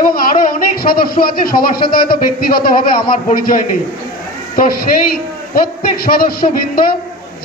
এবং আরো অনেক সদস্য আছে, সবার সাথে হয়তো ব্যক্তিগতভাবে আমার পরিচয় নেই। তো সেই প্রত্যেক সদস্যবৃন্দ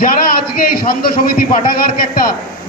যারা আজকে এই সান্ধ্য সমিতি পাঠাগারকে একটা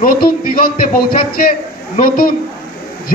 নতুন দিগন্তে পৌঁছাচ্ছে, নতুন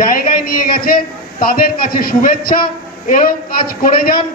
জায়গায় নিয়ে গেছে, তাদের কাছে শুভেচ্ছা। এরকম কাজ করে যান,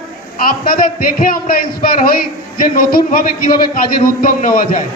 আপনাদের দেখে আমরা ইন্সপায়ার হই যে নতুনভাবে কিভাবে কাজের উদ্যোগ নেওয়া যায়।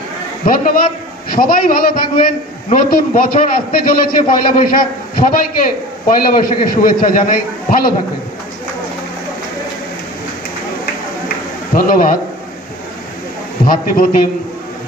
ধন্যবাদ, সবাই ভালো থাকবেন। নতুন বছর আসতে চলেছে, পয়লা বৈশাখ, সবাইকে পয়লা বৈশাখের শুভেচ্ছা জানাই। ভালো থাকবেন। ধন্যবাদ ভাতৃপ্রতিম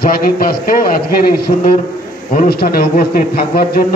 জয়দীপ দাসকেও আজকের এই সুন্দর অনুষ্ঠানে উপস্থিত থাকবার জন্য,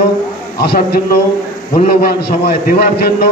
আসার জন্য, মূল্যবান সময় দেওয়ার জন্য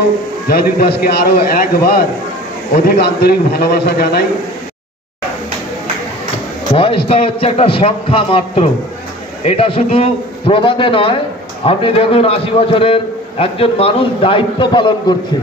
জয়দীপ দাসকে আরো একবার অধিক আন্তরিক ভালোবাসা জানাই। বয়সটা হচ্ছে একটা সংখ্যা মাত্র, এটা শুধু প্রবাদে নয়। আপনি দেখুন 80 বছরের একজন মানুষ দায়িত্ব পালন করছে।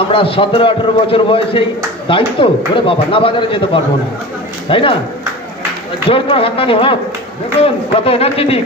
আমরা 17-18 বছর বয়সেই দায়িত্ব করে বাবা না বাজারে যেতে পারবো না, তাই না? জোর করে হাততালি হোক। দেখুন কত এনার্জেটিক,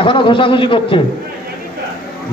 এখনো ঘোষাঘুষি করছে।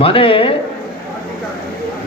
মানে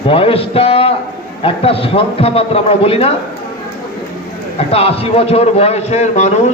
বয়সটা একটা সংখ্যা মাত্র, আমরা বলি না? একটা 80 বছর বয়সের মানুষ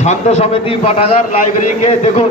সান্ধ্য সমিতি পাঠাগার লাইব্রেরিকে দেখুন,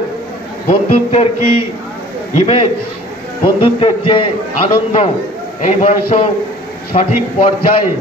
বন্ধুত্বের কি ইমেজ, বন্ধুত্বের যে আনন্দ, এই বয়সেও সঠিক পর্যায়ে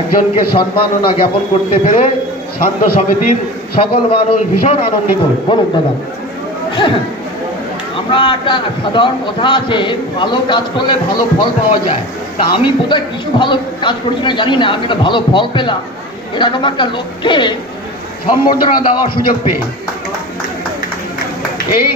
একজনকে সম্মাননা জ্ঞাপন করতে পেরে সান্ধ্য সমিতির সকল মানুষ ভীষণ আনন্দিত। বলুন দাদা। আমরা একটা সাধারণ কথা আছে, ভালো কাজ করলে ভালো ফল পাওয়া যায়। তা আমি বোধহয় কিছু ভালো কাজ করছি না জানি না, আমি একটা ভালো ফল পেলাম এরকম একটা লোককে সম্বর্ধনা দেওয়ার সুযোগ পেয়ে। এই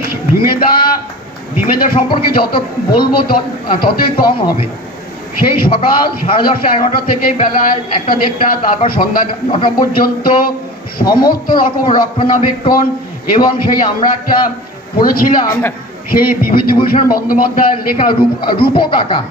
ভীমেদা সম্পর্কে যত বলবো ততই কম হবে। সেই সকাল 10:30 11টা থেকে বেলায় 1টা 1:30, তারপর সন্ধ্যা 9টা পর্যন্ত সমস্ত রকম রক্ষণাবেক্ষণ, এবং সেই আমরা একটা পড়েছিলাম সেই বিভূতিভূষণ বন্দ্যোপাধ্যায়ের লেখা রূপকাকা,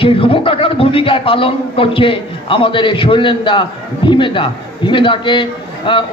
সেই রূপকাকার ভূমিকায় পালন করছে আমাদের এই শৈলেন্দা ভীমেদাকে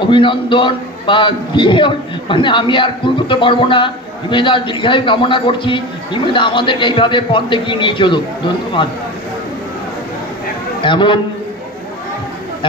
অভিনন্দন বা দিয়ে মানে আমি আর কুল করতে পারবো না। ভীমেদার দীর্ঘায়ু কামনা করছি। ভীমেদা আমাদেরকে এইভাবে পথ দেখিয়ে নিয়ে চলুক। ধন্যবাদ।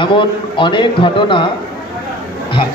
এমন অনেক ঘটনা। হ্যাঁ,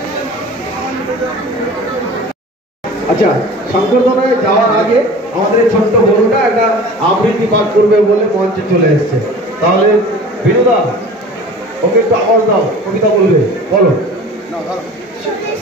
আচ্ছা, সংবর্ধনায় যাওয়ার আগে আমাদের ছোট্ট বড়টা একটা আবৃত্তি পাঠ করবে বলে মঞ্চে চলে এসছে। তাহলে বিনুদা, ওকে একটু আওয়াজ দাও, কবিতা বলবে, বলো।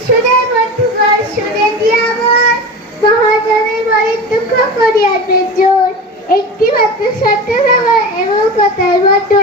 শুনে বন্ধুগণ, শুনে আমার মহাজনের বলে দুঃখ করিয়াছে জোর, একটি মাত্র সত্য আমার এবং কথার মতো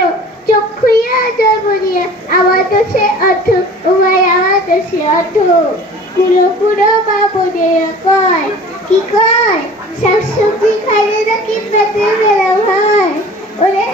চক্ষুইয়া জন্মনিয়া আমার দোষে অর্থ, উমায় আমার দোষে অর্থ। কুলো কুলো মা বোনেরা কয়, কি কয়? শাকসবজি খাইলে নাকি পেটের বেলা হয়। ওরে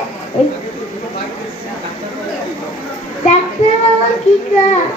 ডাক্তার বাবা কি কয়?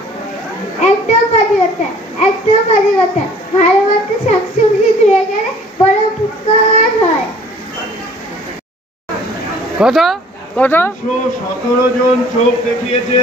একদম বাজে কথা, একদম বাজে কথা। ভালো মতো শাকসবজি ধুয়ে গেলে বড় উপকার হয়। কত কত 217 জন চোখ দেখিয়েছে,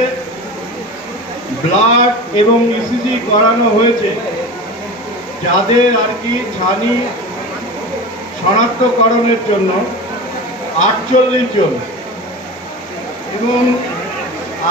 ব্লাড এবং ইসিজি করানো হয়েছে। যাদের আর কি ছানি শনাক্তকরণের জন্য 48 জন, এবং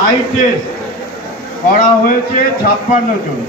আই টেস্ট করা হয়েছে 56 জন।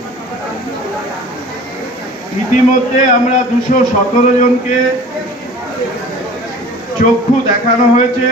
ইতিমধ্যে আমরা 217 জনকে চক্ষু দেখানো হয়েছে।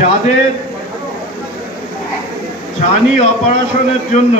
যাদের ছানি অপারেশনের জন্য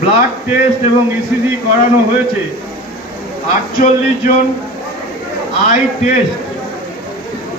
ব্লাড টেস্ট এবং ইসিজি করানো হয়েছে 48 জন। আই টেস্ট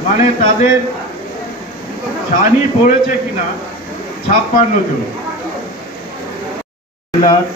মানে তাদের ছানি পড়েছে কিনা 56 জন।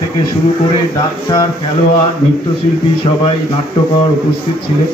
থেকে শুরু করে ডাক্তার, খেলোয়াড়, নৃত্যশিল্পী সবাই, নাট্যকর উপস্থিত ছিলেন।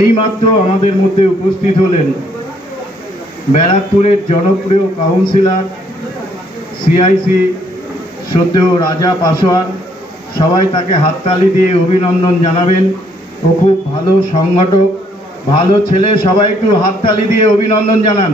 এইমাত্র আমাদের মধ্যে উপস্থিত হলেন ব্যারাকপুরের জনপ্রিয় কাউন্সিলর, সিআইসি শ্রদ্ধেয় রাজা পাসোয়ান। সবাই তাকে হাততালি দিয়ে অভিনন্দন জানাবেন। ও খুব ভালো সংগঠক, ভালো ছেলে। সবাই একটু হাততালি দিয়ে অভিনন্দন জানান।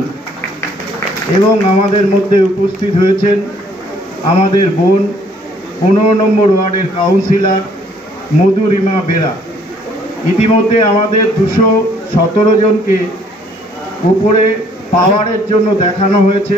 এবং আমাদের মধ্যে উপস্থিত হয়েছেন আমাদের বোন 15 নম্বর ওয়ার্ডের কাউন্সিলর মধুরিমা বেরা। ইতিমধ্যে আমাদের 217 জনকে উপরে পাওয়ারের জন্য দেখানো হয়েছে।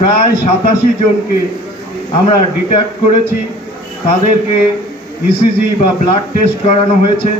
প্রায় 87 জনকে আমরা ডিটেক্ট করেছি, তাদেরকে ইসিজি বা ব্লাড টেস্ট করানো হয়েছে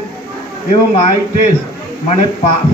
এবং আই টেস্ট মানে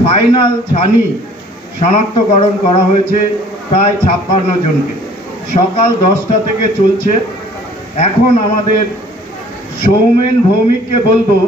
ফাইনাল ছানি শনাক্তকরণ করা হয়েছে প্রায় 56 জনকে। সকাল 10টা থেকে চলছে। এখন আমাদের সৌমেন ভৌমিককে বলবো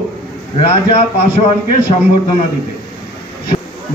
রাজা পাসোয়ানকে সম্বর্ধনা দিতে।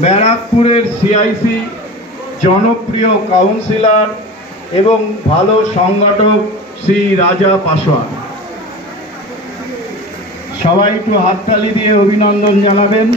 ব্যারাকপুরের সিআইসি, জনপ্রিয় কাউন্সিলর এবং ভালো সংগঠক শ্রী রাজা পাসোয়ান। সবাই একটু হাততালি দিয়ে অভিনন্দন জানাবেন।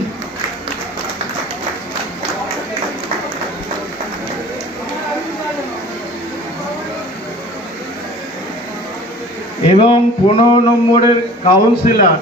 এবং 15 নম্বরের কাউন্সিলর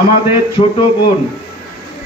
আমাদের ছোট বোন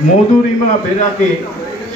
মধুরিমা বেরাকে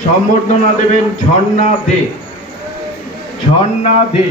সম্বর্ধনা দেবেন ঝর্ণা দে। ঝর্ণা দে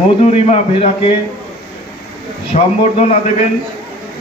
মধুরিমা বেরাকে সম্বর্ধনা দেবেন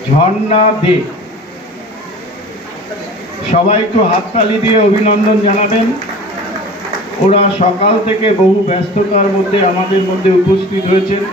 ঝর্ণা দে। সবাই একটু হাততালি দিয়ে অভিনন্দন জানাবেন। ওরা সকাল থেকে বহু ব্যস্ততার মধ্যে আমাদের মধ্যে উপস্থিত হয়েছেন।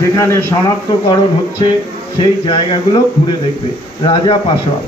যেখানে শনাক্তকরণ হচ্ছে সেই জায়গাগুলো ঘুরে দেখবে। রাজা পাসোয়ান।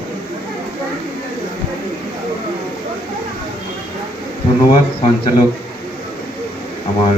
ধন্যবাদ সঞ্চালক আমার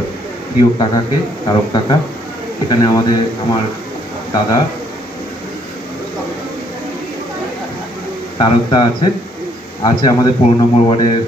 প্রিয় কাকাকে, তারক কাকা। এখানে আমার দাদা তারকদা আছে আমাদের 15 নম্বর ওয়ার্ডের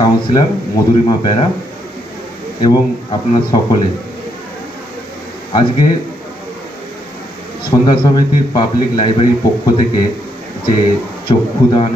কাউন্সিলর মধুরিমা বেরা এবং আপনারা সকলে। আজকে সন্ধ্যা সমিতির পাবলিক লাইব্রেরির পক্ষ থেকে যে চক্ষুদান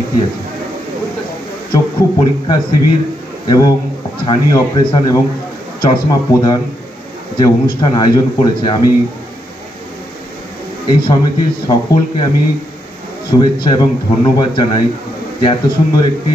আছে, চক্ষু পরীক্ষা শিবির এবং ছানি অপারেশন এবং চশমা প্রদান যে অনুষ্ঠান আয়োজন করেছে, আমি এই সমিতির সকলকে আমি শুভেচ্ছা এবং ধন্যবাদ জানাই যে এত সুন্দর একটি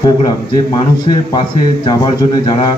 প্রোগ্রাম, যে মানুষের পাশে যাবার জন্য যারা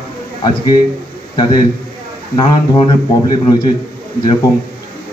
আজকে তাদের নানান ধরনের প্রবলেম রয়েছে, যেরকম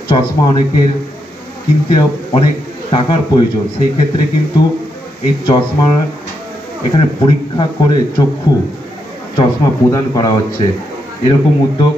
চশমা অনেকের কিনতে অনেক টাকার প্রয়োজন, সেই ক্ষেত্রে কিন্তু এই চশমা এখানে পরীক্ষা করে চশমা প্রদান করা হচ্ছে। এরকম উদ্যোগ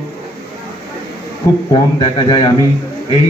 খুব কম দেখা যায়। আমি এই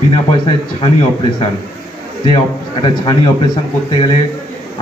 বিনা পয়সায় ছানি অপারেশন, যে একটা ছানি অপারেশন করতে গেলে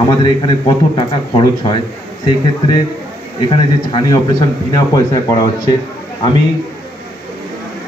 আমাদের এখানে কত টাকা খরচ হয়, সেই ক্ষেত্রে এখানে যে ছানি অপারেশন বিনা পয়সায় করা হচ্ছে, আমি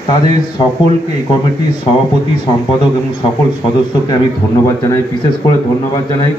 তাদের সকলকে, এই কমিটির সভাপতি, সম্পাদক এবং সকল সদস্যকে আমি ধন্যবাদ জানাই। বিশেষ করে ধন্যবাদ জানাই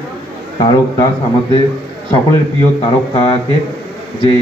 তারক দাস, আমাদের সকলের প্রিয় তারক কাকাকে, যে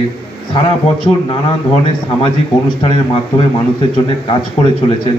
সারা বছর নানান ধরনের সামাজিক অনুষ্ঠানের মাধ্যমে মানুষের জন্য কাজ করে চলেছেন।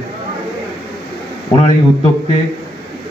ওনার এই উদ্যোগকে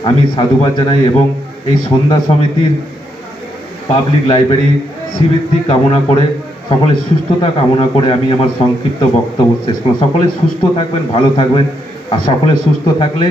আমি সাধুবাদ জানাই এবং এই সন্ধ্যা সমিতির পাবলিক লাইব্রেরি শ্রীবৃদ্ধি কামনা করে, সকলের সুস্থতা কামনা করে আমি আমার সংক্ষিপ্ত বক্তব্য শেষ করলাম। সকলে সুস্থ থাকবেন, ভালো থাকবেন। আর সকলে সুস্থ থাকলে,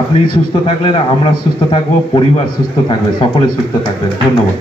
আপনি সুস্থ থাকলে না আমরা সুস্থ থাকবো, পরিবার সুস্থ থাকবে, সকলে সুস্থ থাকবেন। ধন্যবাদ।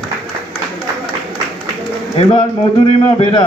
এবার মধুরিমা বেরা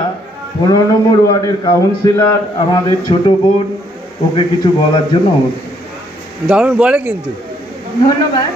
15 নম্বর ওয়ার্ডের কাউন্সিলর, আমাদের ছোট বোন, ওকে কিছু বলার জন্য দারুণ বলে কিন্তু। ধন্যবাদ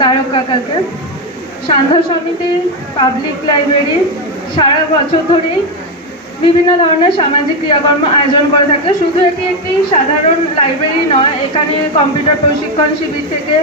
তারক কাকাকে। সন্ধ্যা সমিতির পাবলিক লাইব্রেরি সারা বছর ধরেই বিভিন্ন ধরনের সামাজিক ক্রিয়াকর্ম আয়োজন করে থাকে। শুধু এটি একটি সাধারণ লাইব্রেরি নয়, এখানে কম্পিউটার প্রশিক্ষণ শিবির থেকে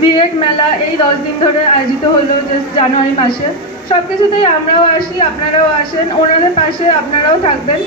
বিএড মেলা এই 10 দিন ধরে আয়োজিত হলো জানুয়ারি মাসে। সব কিছুতেই আমরাও আসি, আপনারাও আসেন, ওনাদের পাশে আপনারাও থাকবেন।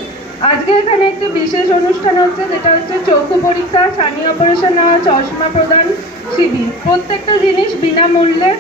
আজকে এখানে একটি বিশেষ অনুষ্ঠান হচ্ছে, যেটা হচ্ছে চক্ষু পরীক্ষা, ছানি অপারেশন নেওয়া, চশমা প্রদান শিবির। প্রত্যেকটা জিনিস বিনামূল্যে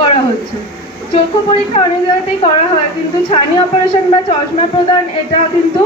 করা হচ্ছে। চক্ষু পরীক্ষা অনেক জায়গাতেই করা হয়, কিন্তু ছানি অপারেশন বা চশমা প্রদান এটা কিন্তু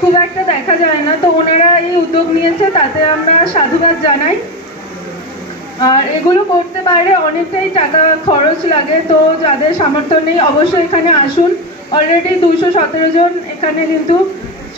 খুব একটা দেখা যায় না। তো ওনারা এই উদ্যোগ নিয়েছে, তাতে আমরা সাধুবাদ জানাই। আর এগুলো করতে পারলে অনেকটাই টাকা খরচ লাগে, তো যাদের সামর্থ্য নেই অবশ্যই এখানে আসুন। অলরেডি 217 জন এখানে কিন্তু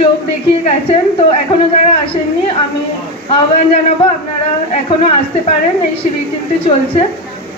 চোখ দেখিয়ে গেছেন, তো এখনো যারা আসেননি আমি আহ্বান জানাবো আপনারা এখনো আসতে পারেন, এই শিবির কিন্তু চলছে।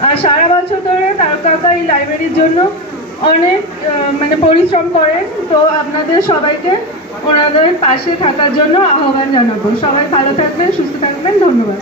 আর সারা বছর ধরে তারকাকা এই লাইব্রেরির জন্য অনেক পরিশ্রম করেন, তো আপনাদের সবাইকে ওনাদের পাশে থাকার জন্য আহ্বান জানাবো। সবাই ভালো থাকবেন, সুস্থ থাকবেন, ধন্যবাদ।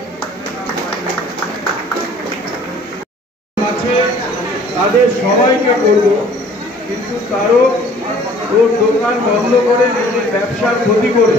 তাদের সবাইকে করব, কিন্তু কারো ওর দোকান বন্ধ করে নিজের ব্যবসার ক্ষতি করে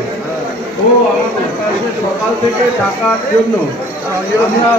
ও আমাদের পাশে সকাল থেকে টাকার জন্য আমরা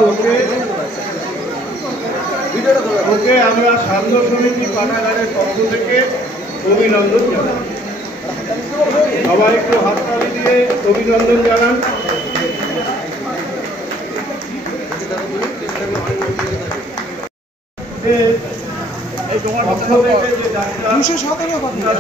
ওকে আমরা সান্ধ্য সমিতি পাঠাগারের পক্ষ থেকে অভিনন্দন জানাই। সবাই একটু হাততালি দিয়ে অভিনন্দন জানান।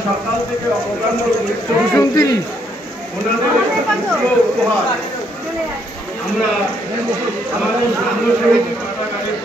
সকাল থেকে আমরা আমাদের সান্ধ্য সমিতি পাঠাগারের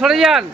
সরে যান।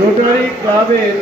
রোটারি ক্লাবের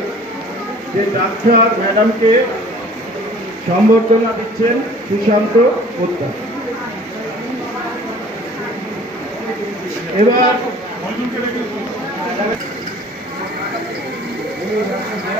যে ডাক্তার ম্যাডামকে সম্বর্ধনা দিচ্ছেন সুশান্ত পোদ্দার। এবার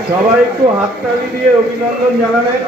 সবাই একটু হাততালি দিয়ে অভিনন্দন জানাবেন।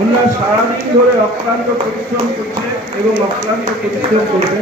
ওনারা সারাদিন ধরে অক্লান্ত পরিশ্রম করছে এবং অক্লান্ত পরিশ্রম করবে।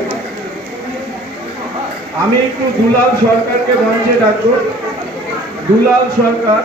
আমি একটু দুলাল সরকারকে মঞ্চে ডাকবো। দুলাল সরকার,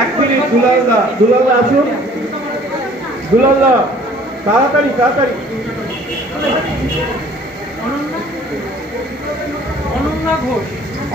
1 মিনিট। দুলালদা আসুন। দুলালদা তাড়াতাড়ি।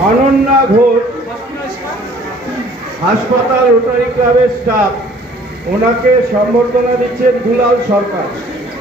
অনন্যা ঘোষ হাসপাতাল রোটারি ক্লাবের স্টাফ, ওনাকে সম্বর্ধনা দিচ্ছেন দুলাল সরকার।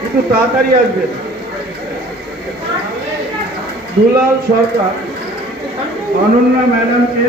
একটু তাড়াতাড়ি আসবেন। দুলাল সরকার অনন্যা ম্যাডামকে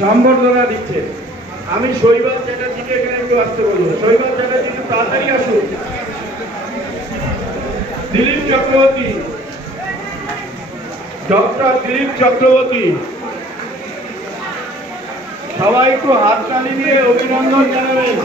সম্বর্ধনা দিচ্ছে। আমি শৈবাল চ্যাটার্জিকে এখানে একটু আসতে বলবো। শৈবাল চ্যাটার্জি একটু তাড়াতাড়ি আসুন। দিলীপ চক্রবর্তী, ডক্টর দিলীপ চক্রবর্তী, সবাই একটু হাততালি দিয়ে অভিনন্দন জানাবেন।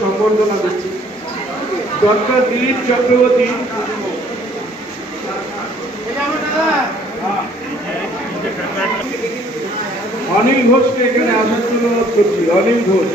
সম্বর্ধনা দিচ্ছি ডক্টর দিলীপ চক্রবর্তী। অনিল ঘোষকে এখানে আসার জন্য অনুরোধ করছি। অনিল ঘোষ।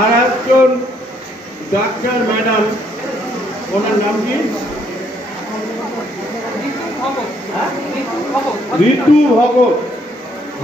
আর একজন ডাক্তার ম্যাডাম, ওনার নাম কি? ঋতু ভগত,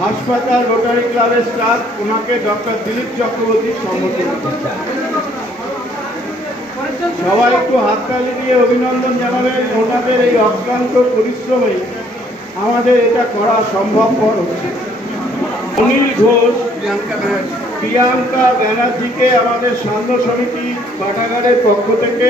হাসপাতাল রোটারি ক্লাবের স্টাফ, ওনাকে ডক্টর দিলীপ চক্রবর্তী সম্বোধন করছে। সবাই একটু হাততালি দিয়ে অভিনন্দন জানাবেন। ওনাদের এই অক্লান্ত পরিশ্রমে আমাদের এটা করা সম্ভবপর হচ্ছে। অনিল ঘোষ, প্রিয়াঙ্কা ব্যানার্জিকে আমাদের সান্ধ্য সমিতি পাঠাগারের পক্ষ থেকে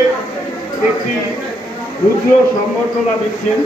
একটি রুদ্র সম্বর্ধনা দিচ্ছেন।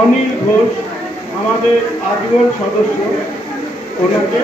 অনিল ঘোষ আমাদের আজীবন সদস্য, ওনাকে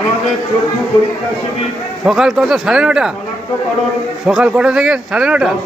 আমাদের চক্ষু পরীক্ষা শিবির সকাল কত? 9:30। সকাল কটা থেকে? 9:30।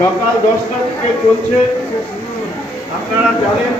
সকাল 10টা থেকে চলছে। আপনারা জানেন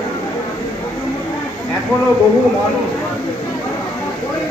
এখনো বহু মানুষ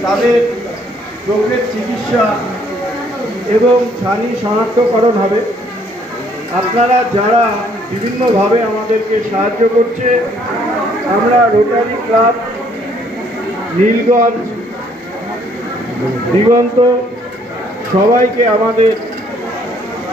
তাদের চোখের চিকিৎসা এবং ছানি শনাক্তকরণ হবে। আপনারা যারা বিভিন্নভাবে আমাদেরকে সাহায্য করছে, আমরা রোটারি ক্লাব নীলগঞ্জ, দিগন্ত সবাইকে আমাদের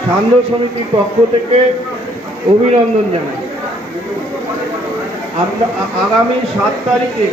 সান্ধ্য সমিতির পক্ষ থেকে অভিনন্দন জানাই। আগামী 7 তারিখে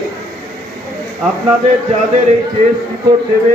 আপনাদের যাদের এই টেস্ট রিপোর্ট দেবে,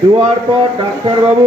দেওয়ার পর ডাক্তারবাবু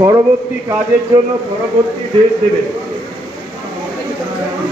পরবর্তী কাজের জন্য পরবর্তী ডেট দেবেন।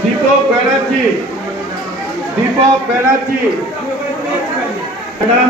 দীপক ব্যানার্জি, ম্যাডাম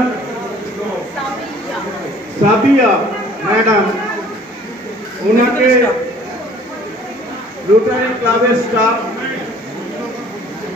সাবিয়া ম্যাডাম, ওনাকে রোটারি ক্লাবের স্টাফ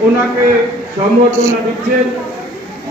ওনাকে সম্বর্ধনা দিচ্ছেন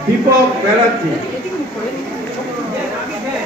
দীপক ব্যানার্জি।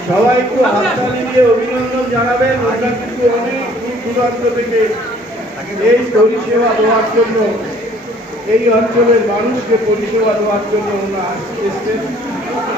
সবাই একটু হাততালি দিয়ে অভিনন্দন জানাবেন। ওনারা কিন্তু অনেক দূর দূরান্ত থেকে এই পরিষেবা দেওয়ার জন্য, এই অঞ্চলের মানুষকে পরিষেবা দেওয়ার জন্য ওনারা এসেছেন।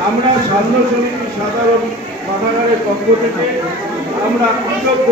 আমরা সান্ধ্য সমিতি সাধারণ পাঠাগারের পক্ষ থেকে আমরা কৃতজ্ঞ।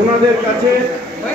ওনাদের কাছে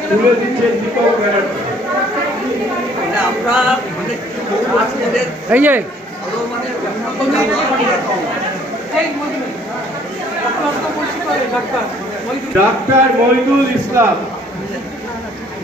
তুলে দিচ্ছেন দীপক ব্যানার্জি। এই যে ডাক্তার মহিদুল ইসলাম,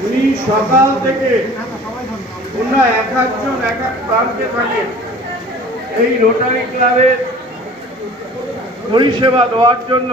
উনি সকাল থেকে ওনারা এক একজন এক এক প্রান্তে থাকেন এই রোটারি ক্লাবের পরিষেবা দেওয়ার জন্য।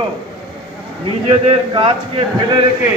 নিজেদের কাজকে ফেলে রেখে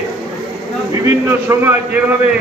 বিভিন্ন সময় যেভাবে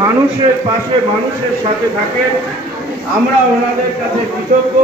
মানুষের পাশে মানুষের সাথে থাকেন, আমরা ওনাদের কাছে কৃতজ্ঞ।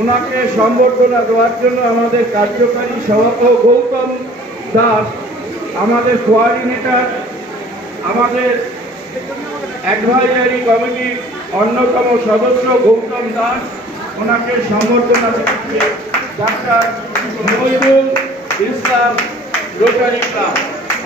ওনাকে সম্বর্ধনা দেওয়ার জন্য আমাদের কার্যকারী সভাপতি গৌতম দাস, আমাদের কোঅর্ডিনেটর, আমাদের অ্যাডভাইজারি কমিটির অন্যতম সদস্য গৌতম দাস, ওনাকে সম্বর্ধনা দিচ্ছে ডাক্তার মহিদুল ইসলাম, রোটারি ক্লাব।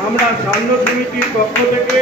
আমরা সান্ধ্য সমিতির পক্ষ থেকে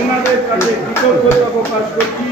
ওনাদের কাছে কৃতজ্ঞতা প্রকাশ করছি।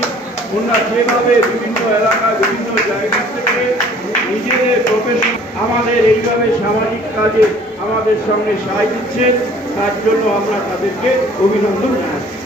ওনারা যেভাবে বিভিন্ন এলাকা বিভিন্ন জায়গা থেকে নিজেদের প্রফেশন আমাদের এইভাবে সামাজিক কাজে আমাদের সঙ্গে সাহায্য দিচ্ছেন, তার জন্য আমরা তাদেরকে অভিনন্দন জানাচ্ছি।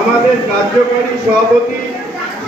আমাদের কার্যকারী সভাপতি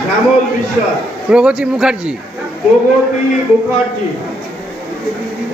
শ্যামল বিশ্বাস, প্রগতি মুখার্জি,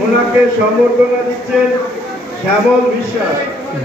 ওনাকে সম্বর্ধনা দিচ্ছেন শ্যামল বিশ্বাস,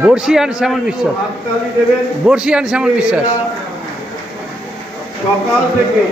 বর্ষিয়ান শ্যামল বিশ্বাস, হাততালি দেবেন। বর্ষিয়ান শ্যামল বিশ্বাস সকাল থেকে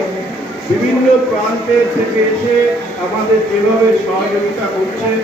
বিভিন্ন প্রান্তে থেকে এসে আমাদের যেভাবে সহযোগিতা করছেন,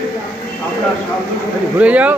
আমরা ঘুরে যাও।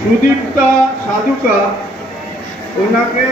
সুদীপ্তা সাধুকা, ওনাকে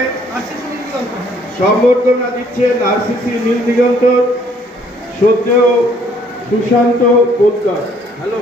সম্বর্ধনা দিচ্ছেন আরসিসি নীল দিগন্ত শ্রদ্ধেয় সুশান্ত পোদ্দার। হ্যালো,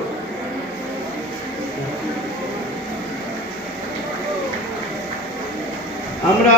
আমরা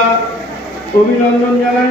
অভিনন্দন জানাই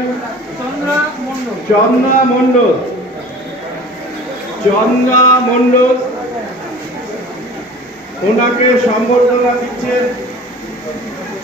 চন্দ্রা মণ্ডল, ওনাকে সম্বর্ধনা দিচ্ছেন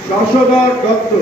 শশধর দত্ত।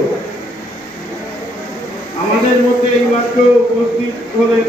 আমাদের মধ্যে এইমাত্র উপস্থিত হলেন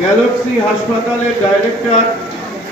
গ্যালাক্সি হাসপাতালের ডাইরেক্টর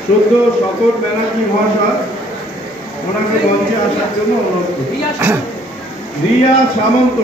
শ্রদ্ধেয় শকট ব্যানার্জি মহাশয়, ওনাকে মঞ্চে আসার জন্য অনুরোধ করি। রিয়া সামন্ত,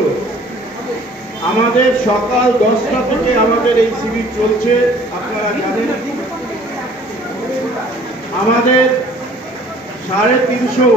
আমাদের সকাল 10টা থেকে আমাদের এই শিবির চলছে, আপনারা জানেন। আমাদের 350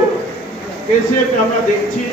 পেশেন্ট আমরা দেখছি,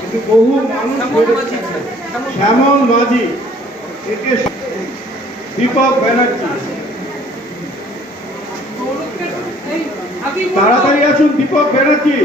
কিন্তু বহু মানুষ বেরোচ্ছে। শ্যামল মাঝি, একে দীপক ব্যানার্জি, তাড়াতাড়ি আসুন। দীপক ব্যানার্জি,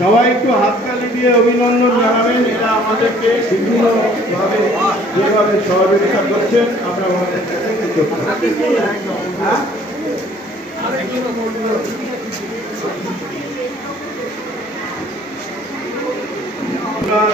সবাই একটু হাততালি দিয়ে অভিনন্দন জানাবেন। এরা আমাদেরকে বিভিন্নভাবে যেভাবে সহযোগিতা করছেন, আমরা আমাদের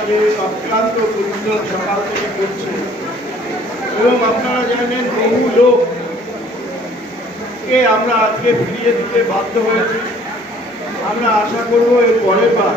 যে অক্লান্ত পরিশ্রম সকাল থেকে করছে, এবং আপনারা জানেন বহু লোককে আমরা আজকে ফিরিয়ে দিতে বাধ্য হয়েছি। আমরা আশা করব এর পরের বার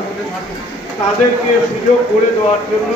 তাদেরকে সুযোগ করে দেওয়ার জন্য।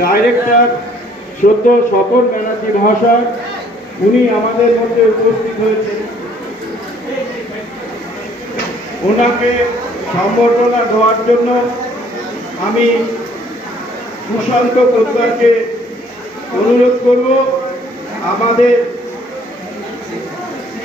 ডাইরেক্টর শ্রদ্ধেয় শকট ব্যানার্জি মহাশয়, উনি আমাদের মধ্যে উপস্থিত হয়েছেন। ওনাকে সম্বর্ধনা দেওয়ার জন্য আমি সুশান্ত পোদ্দারকে অনুরোধ করব। আমাদের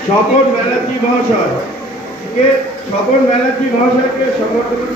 শকট ব্যানার্জি মহাশয়কে সম্বর্ধনা।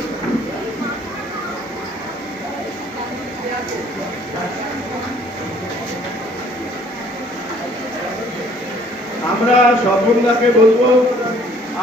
আমরা স্বপনদাকে বলবো,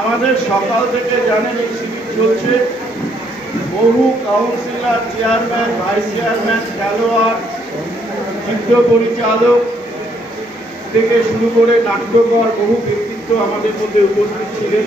আমাদের সকাল থেকে জানেন এই শিবির চলছে, বহু কাউন্সিলর, চেয়ারম্যান, ভাইস চেয়ারম্যান, খেলোয়াড়, চিত্র পরিচালক থেকে শুরু করে নাট্যকর বহু ব্যক্তিত্ব আমাদের মধ্যে উপস্থিত ছিলেন।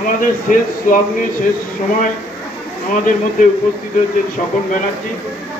আমাদের শেষ লগ্নে শেষ সময় আমাদের মধ্যে উপস্থিত হয়েছেন স্বপন ব্যানার্জি।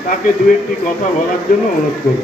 তাকে দু একটি কথা বলার জন্য অনুরোধ করব।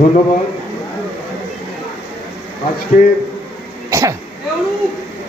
ধন্যবাদ।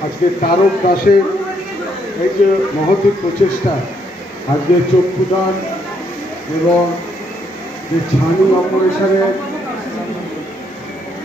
আজকে তারক দাসের এই যে মহৎ প্রচেষ্টা, আজকে চক্ষুদান এবং যে ছানি অপারেশনের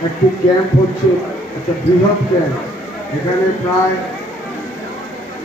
একটি ক্যাম্প হচ্ছে, একটা বৃহৎ ক্যাম্প, এখানে প্রায়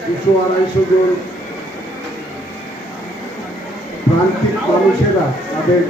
200-250 জন প্রান্তিক মানুষেরা তাদের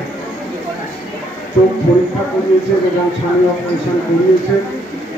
চোখ পরীক্ষা করিয়েছেন এবং ছানি অপারেশন করিয়েছেন।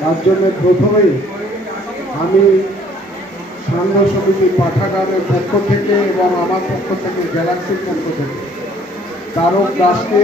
তার জন্য প্রথমেই আমি সান্ধ্য সমিতি পাঠাগারের পক্ষ থেকে এবং আমার পক্ষ থেকে, গ্যালাক্সির পক্ষ থেকে তারক দাসকে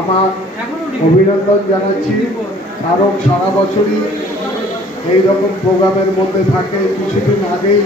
আমার অভিনন্দন জানাচ্ছি। তারক সারা বছরই এইরকম প্রোগ্রামের মধ্যে থাকে। কিছুদিন আগেই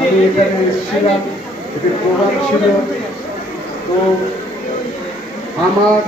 আমি এখানে এসেছিলাম, একটি প্রোগ্রাম ছিল। তো আমার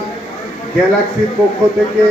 গ্যালাক্সির পক্ষ থেকে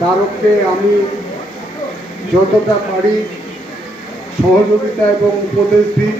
তারককে আমি যতটা পারি সহযোগিতা এবং উপদেশ দিই।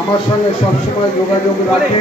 আমার সঙ্গে সবসময় যোগাযোগ রাখে।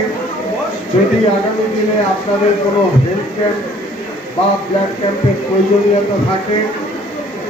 যদি আগামী দিনে আপনাদের কোনো হেলথ ক্যাম্প বা ব্লাড ক্যাম্পের প্রয়োজনীয়তা থাকে,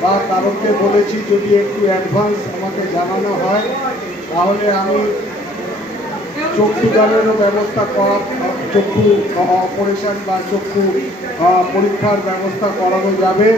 বা তারককে বলেছি যদি একটু অ্যাডভান্স আমাকে জানানো হয়, তাহলে আমি চক্ষুদানেরও ব্যবস্থা করা, চক্ষু অপারেশন বা চক্ষু পরীক্ষার ব্যবস্থা করানো যাবে।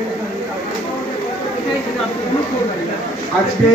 আজকে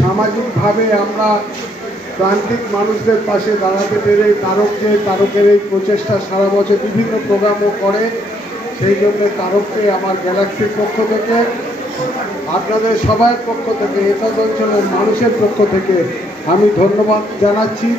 সামাজিকভাবে আমরা প্রান্তিক মানুষদের পাশে দাঁড়াতে পেরে তারকের এই প্রচেষ্টা সারা বছর বিভিন্ন প্রোগ্রামও করে, সেই জন্য তারককে আমার গ্যালাক্সির পক্ষ থেকে, আপনাদের সবার পক্ষ থেকে, এতদ অঞ্চলের মানুষের পক্ষ থেকে আমি ধন্যবাদ জানাচ্ছি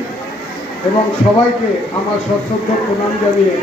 এবং সবাইকে আমার সশ্রদ্ধ প্রণাম জানিয়ে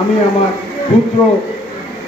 আমি আমার ক্ষুদ্র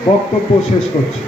বক্তব্য শেষ করছি।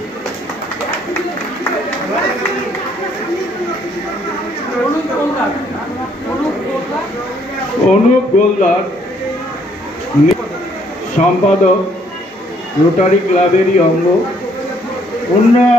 অনুপ গোলদার, সম্পাদক, রোটারি ক্লাবেরই অঙ্গ। অন্যরা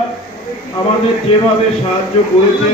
আমাদের যেভাবে সাহায্য করেছে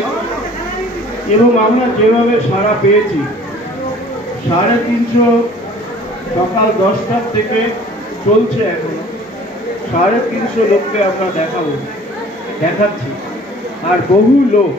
এবং আমরা যেভাবে সাড়া পেয়েছি, 350 সকাল 10টার থেকে চলছে, এখনো 350 লোককে আমরা দেখাচ্ছি। আর বহু লোক,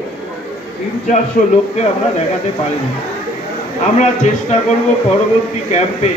300-400 লোককে আমরা দেখাতে পারিনি। আমরা চেষ্টা করব পরবর্তী ক্যাম্পে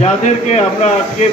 যাদেরকে আমরা আজকে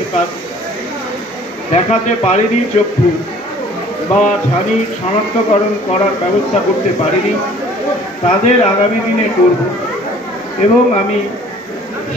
দেখাতে পারিনি, চক্ষু বা ছানি শনাক্তকরণ করার ব্যবস্থা করতে পারিনি, তাদের আগামী দিনে করব। এবং আমি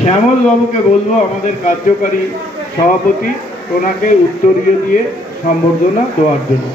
শ্যামলবাবুকে বলবো, আমাদের কার্যকারী সভাপতি, ওনাকে উত্তরীয় দিয়ে সম্বর্ধনা দেওয়ার জন্য।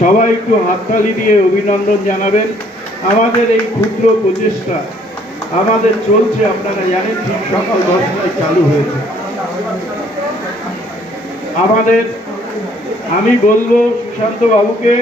সবাই একটু হাততালি দিয়ে অভিনন্দন জানাবেন। আমাদের এই ক্ষুদ্র প্রচেষ্টা আমাদের চলছে, আপনারা জানেন, ঠিক সকাল 10টায় চালু হয়েছে। আমি বলবো সুশান্ত বাবুকে,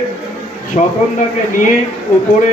স্বপনদাকে নিয়ে উপরে